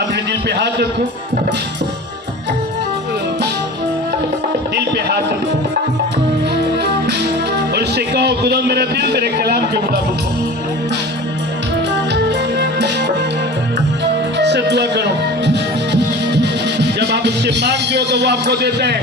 अपने दिल पे हाथ रखो, दिल पे हाथ रखो और उससे कहो खुदा मेरा दिल तेरे कलाम के मुताबिक हो। सब दुआ करो, जब आप उससे मांगते हो तो वो आपको देता है।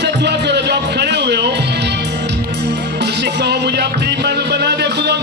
सब दुआ करो, जो आप खड़े हुए हो उससे कहो मुझे अपनी मन बना दे खुदा,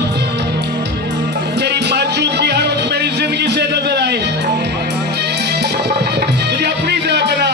तेरी मौजूदगी हर वक्त मेरी जिंदगी से नजर आए, मुझे अपनी तरह बना,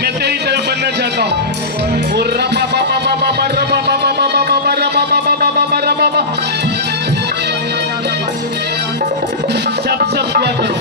मैं तेरी तरह बनना चाहता हूँ। सब सब दुआ करो।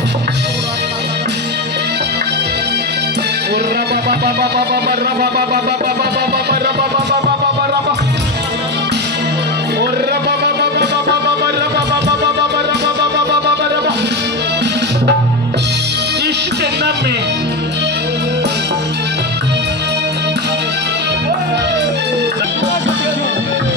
इश्क नाम में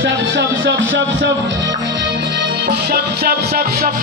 सब सब सब सब सब सब सब सब सब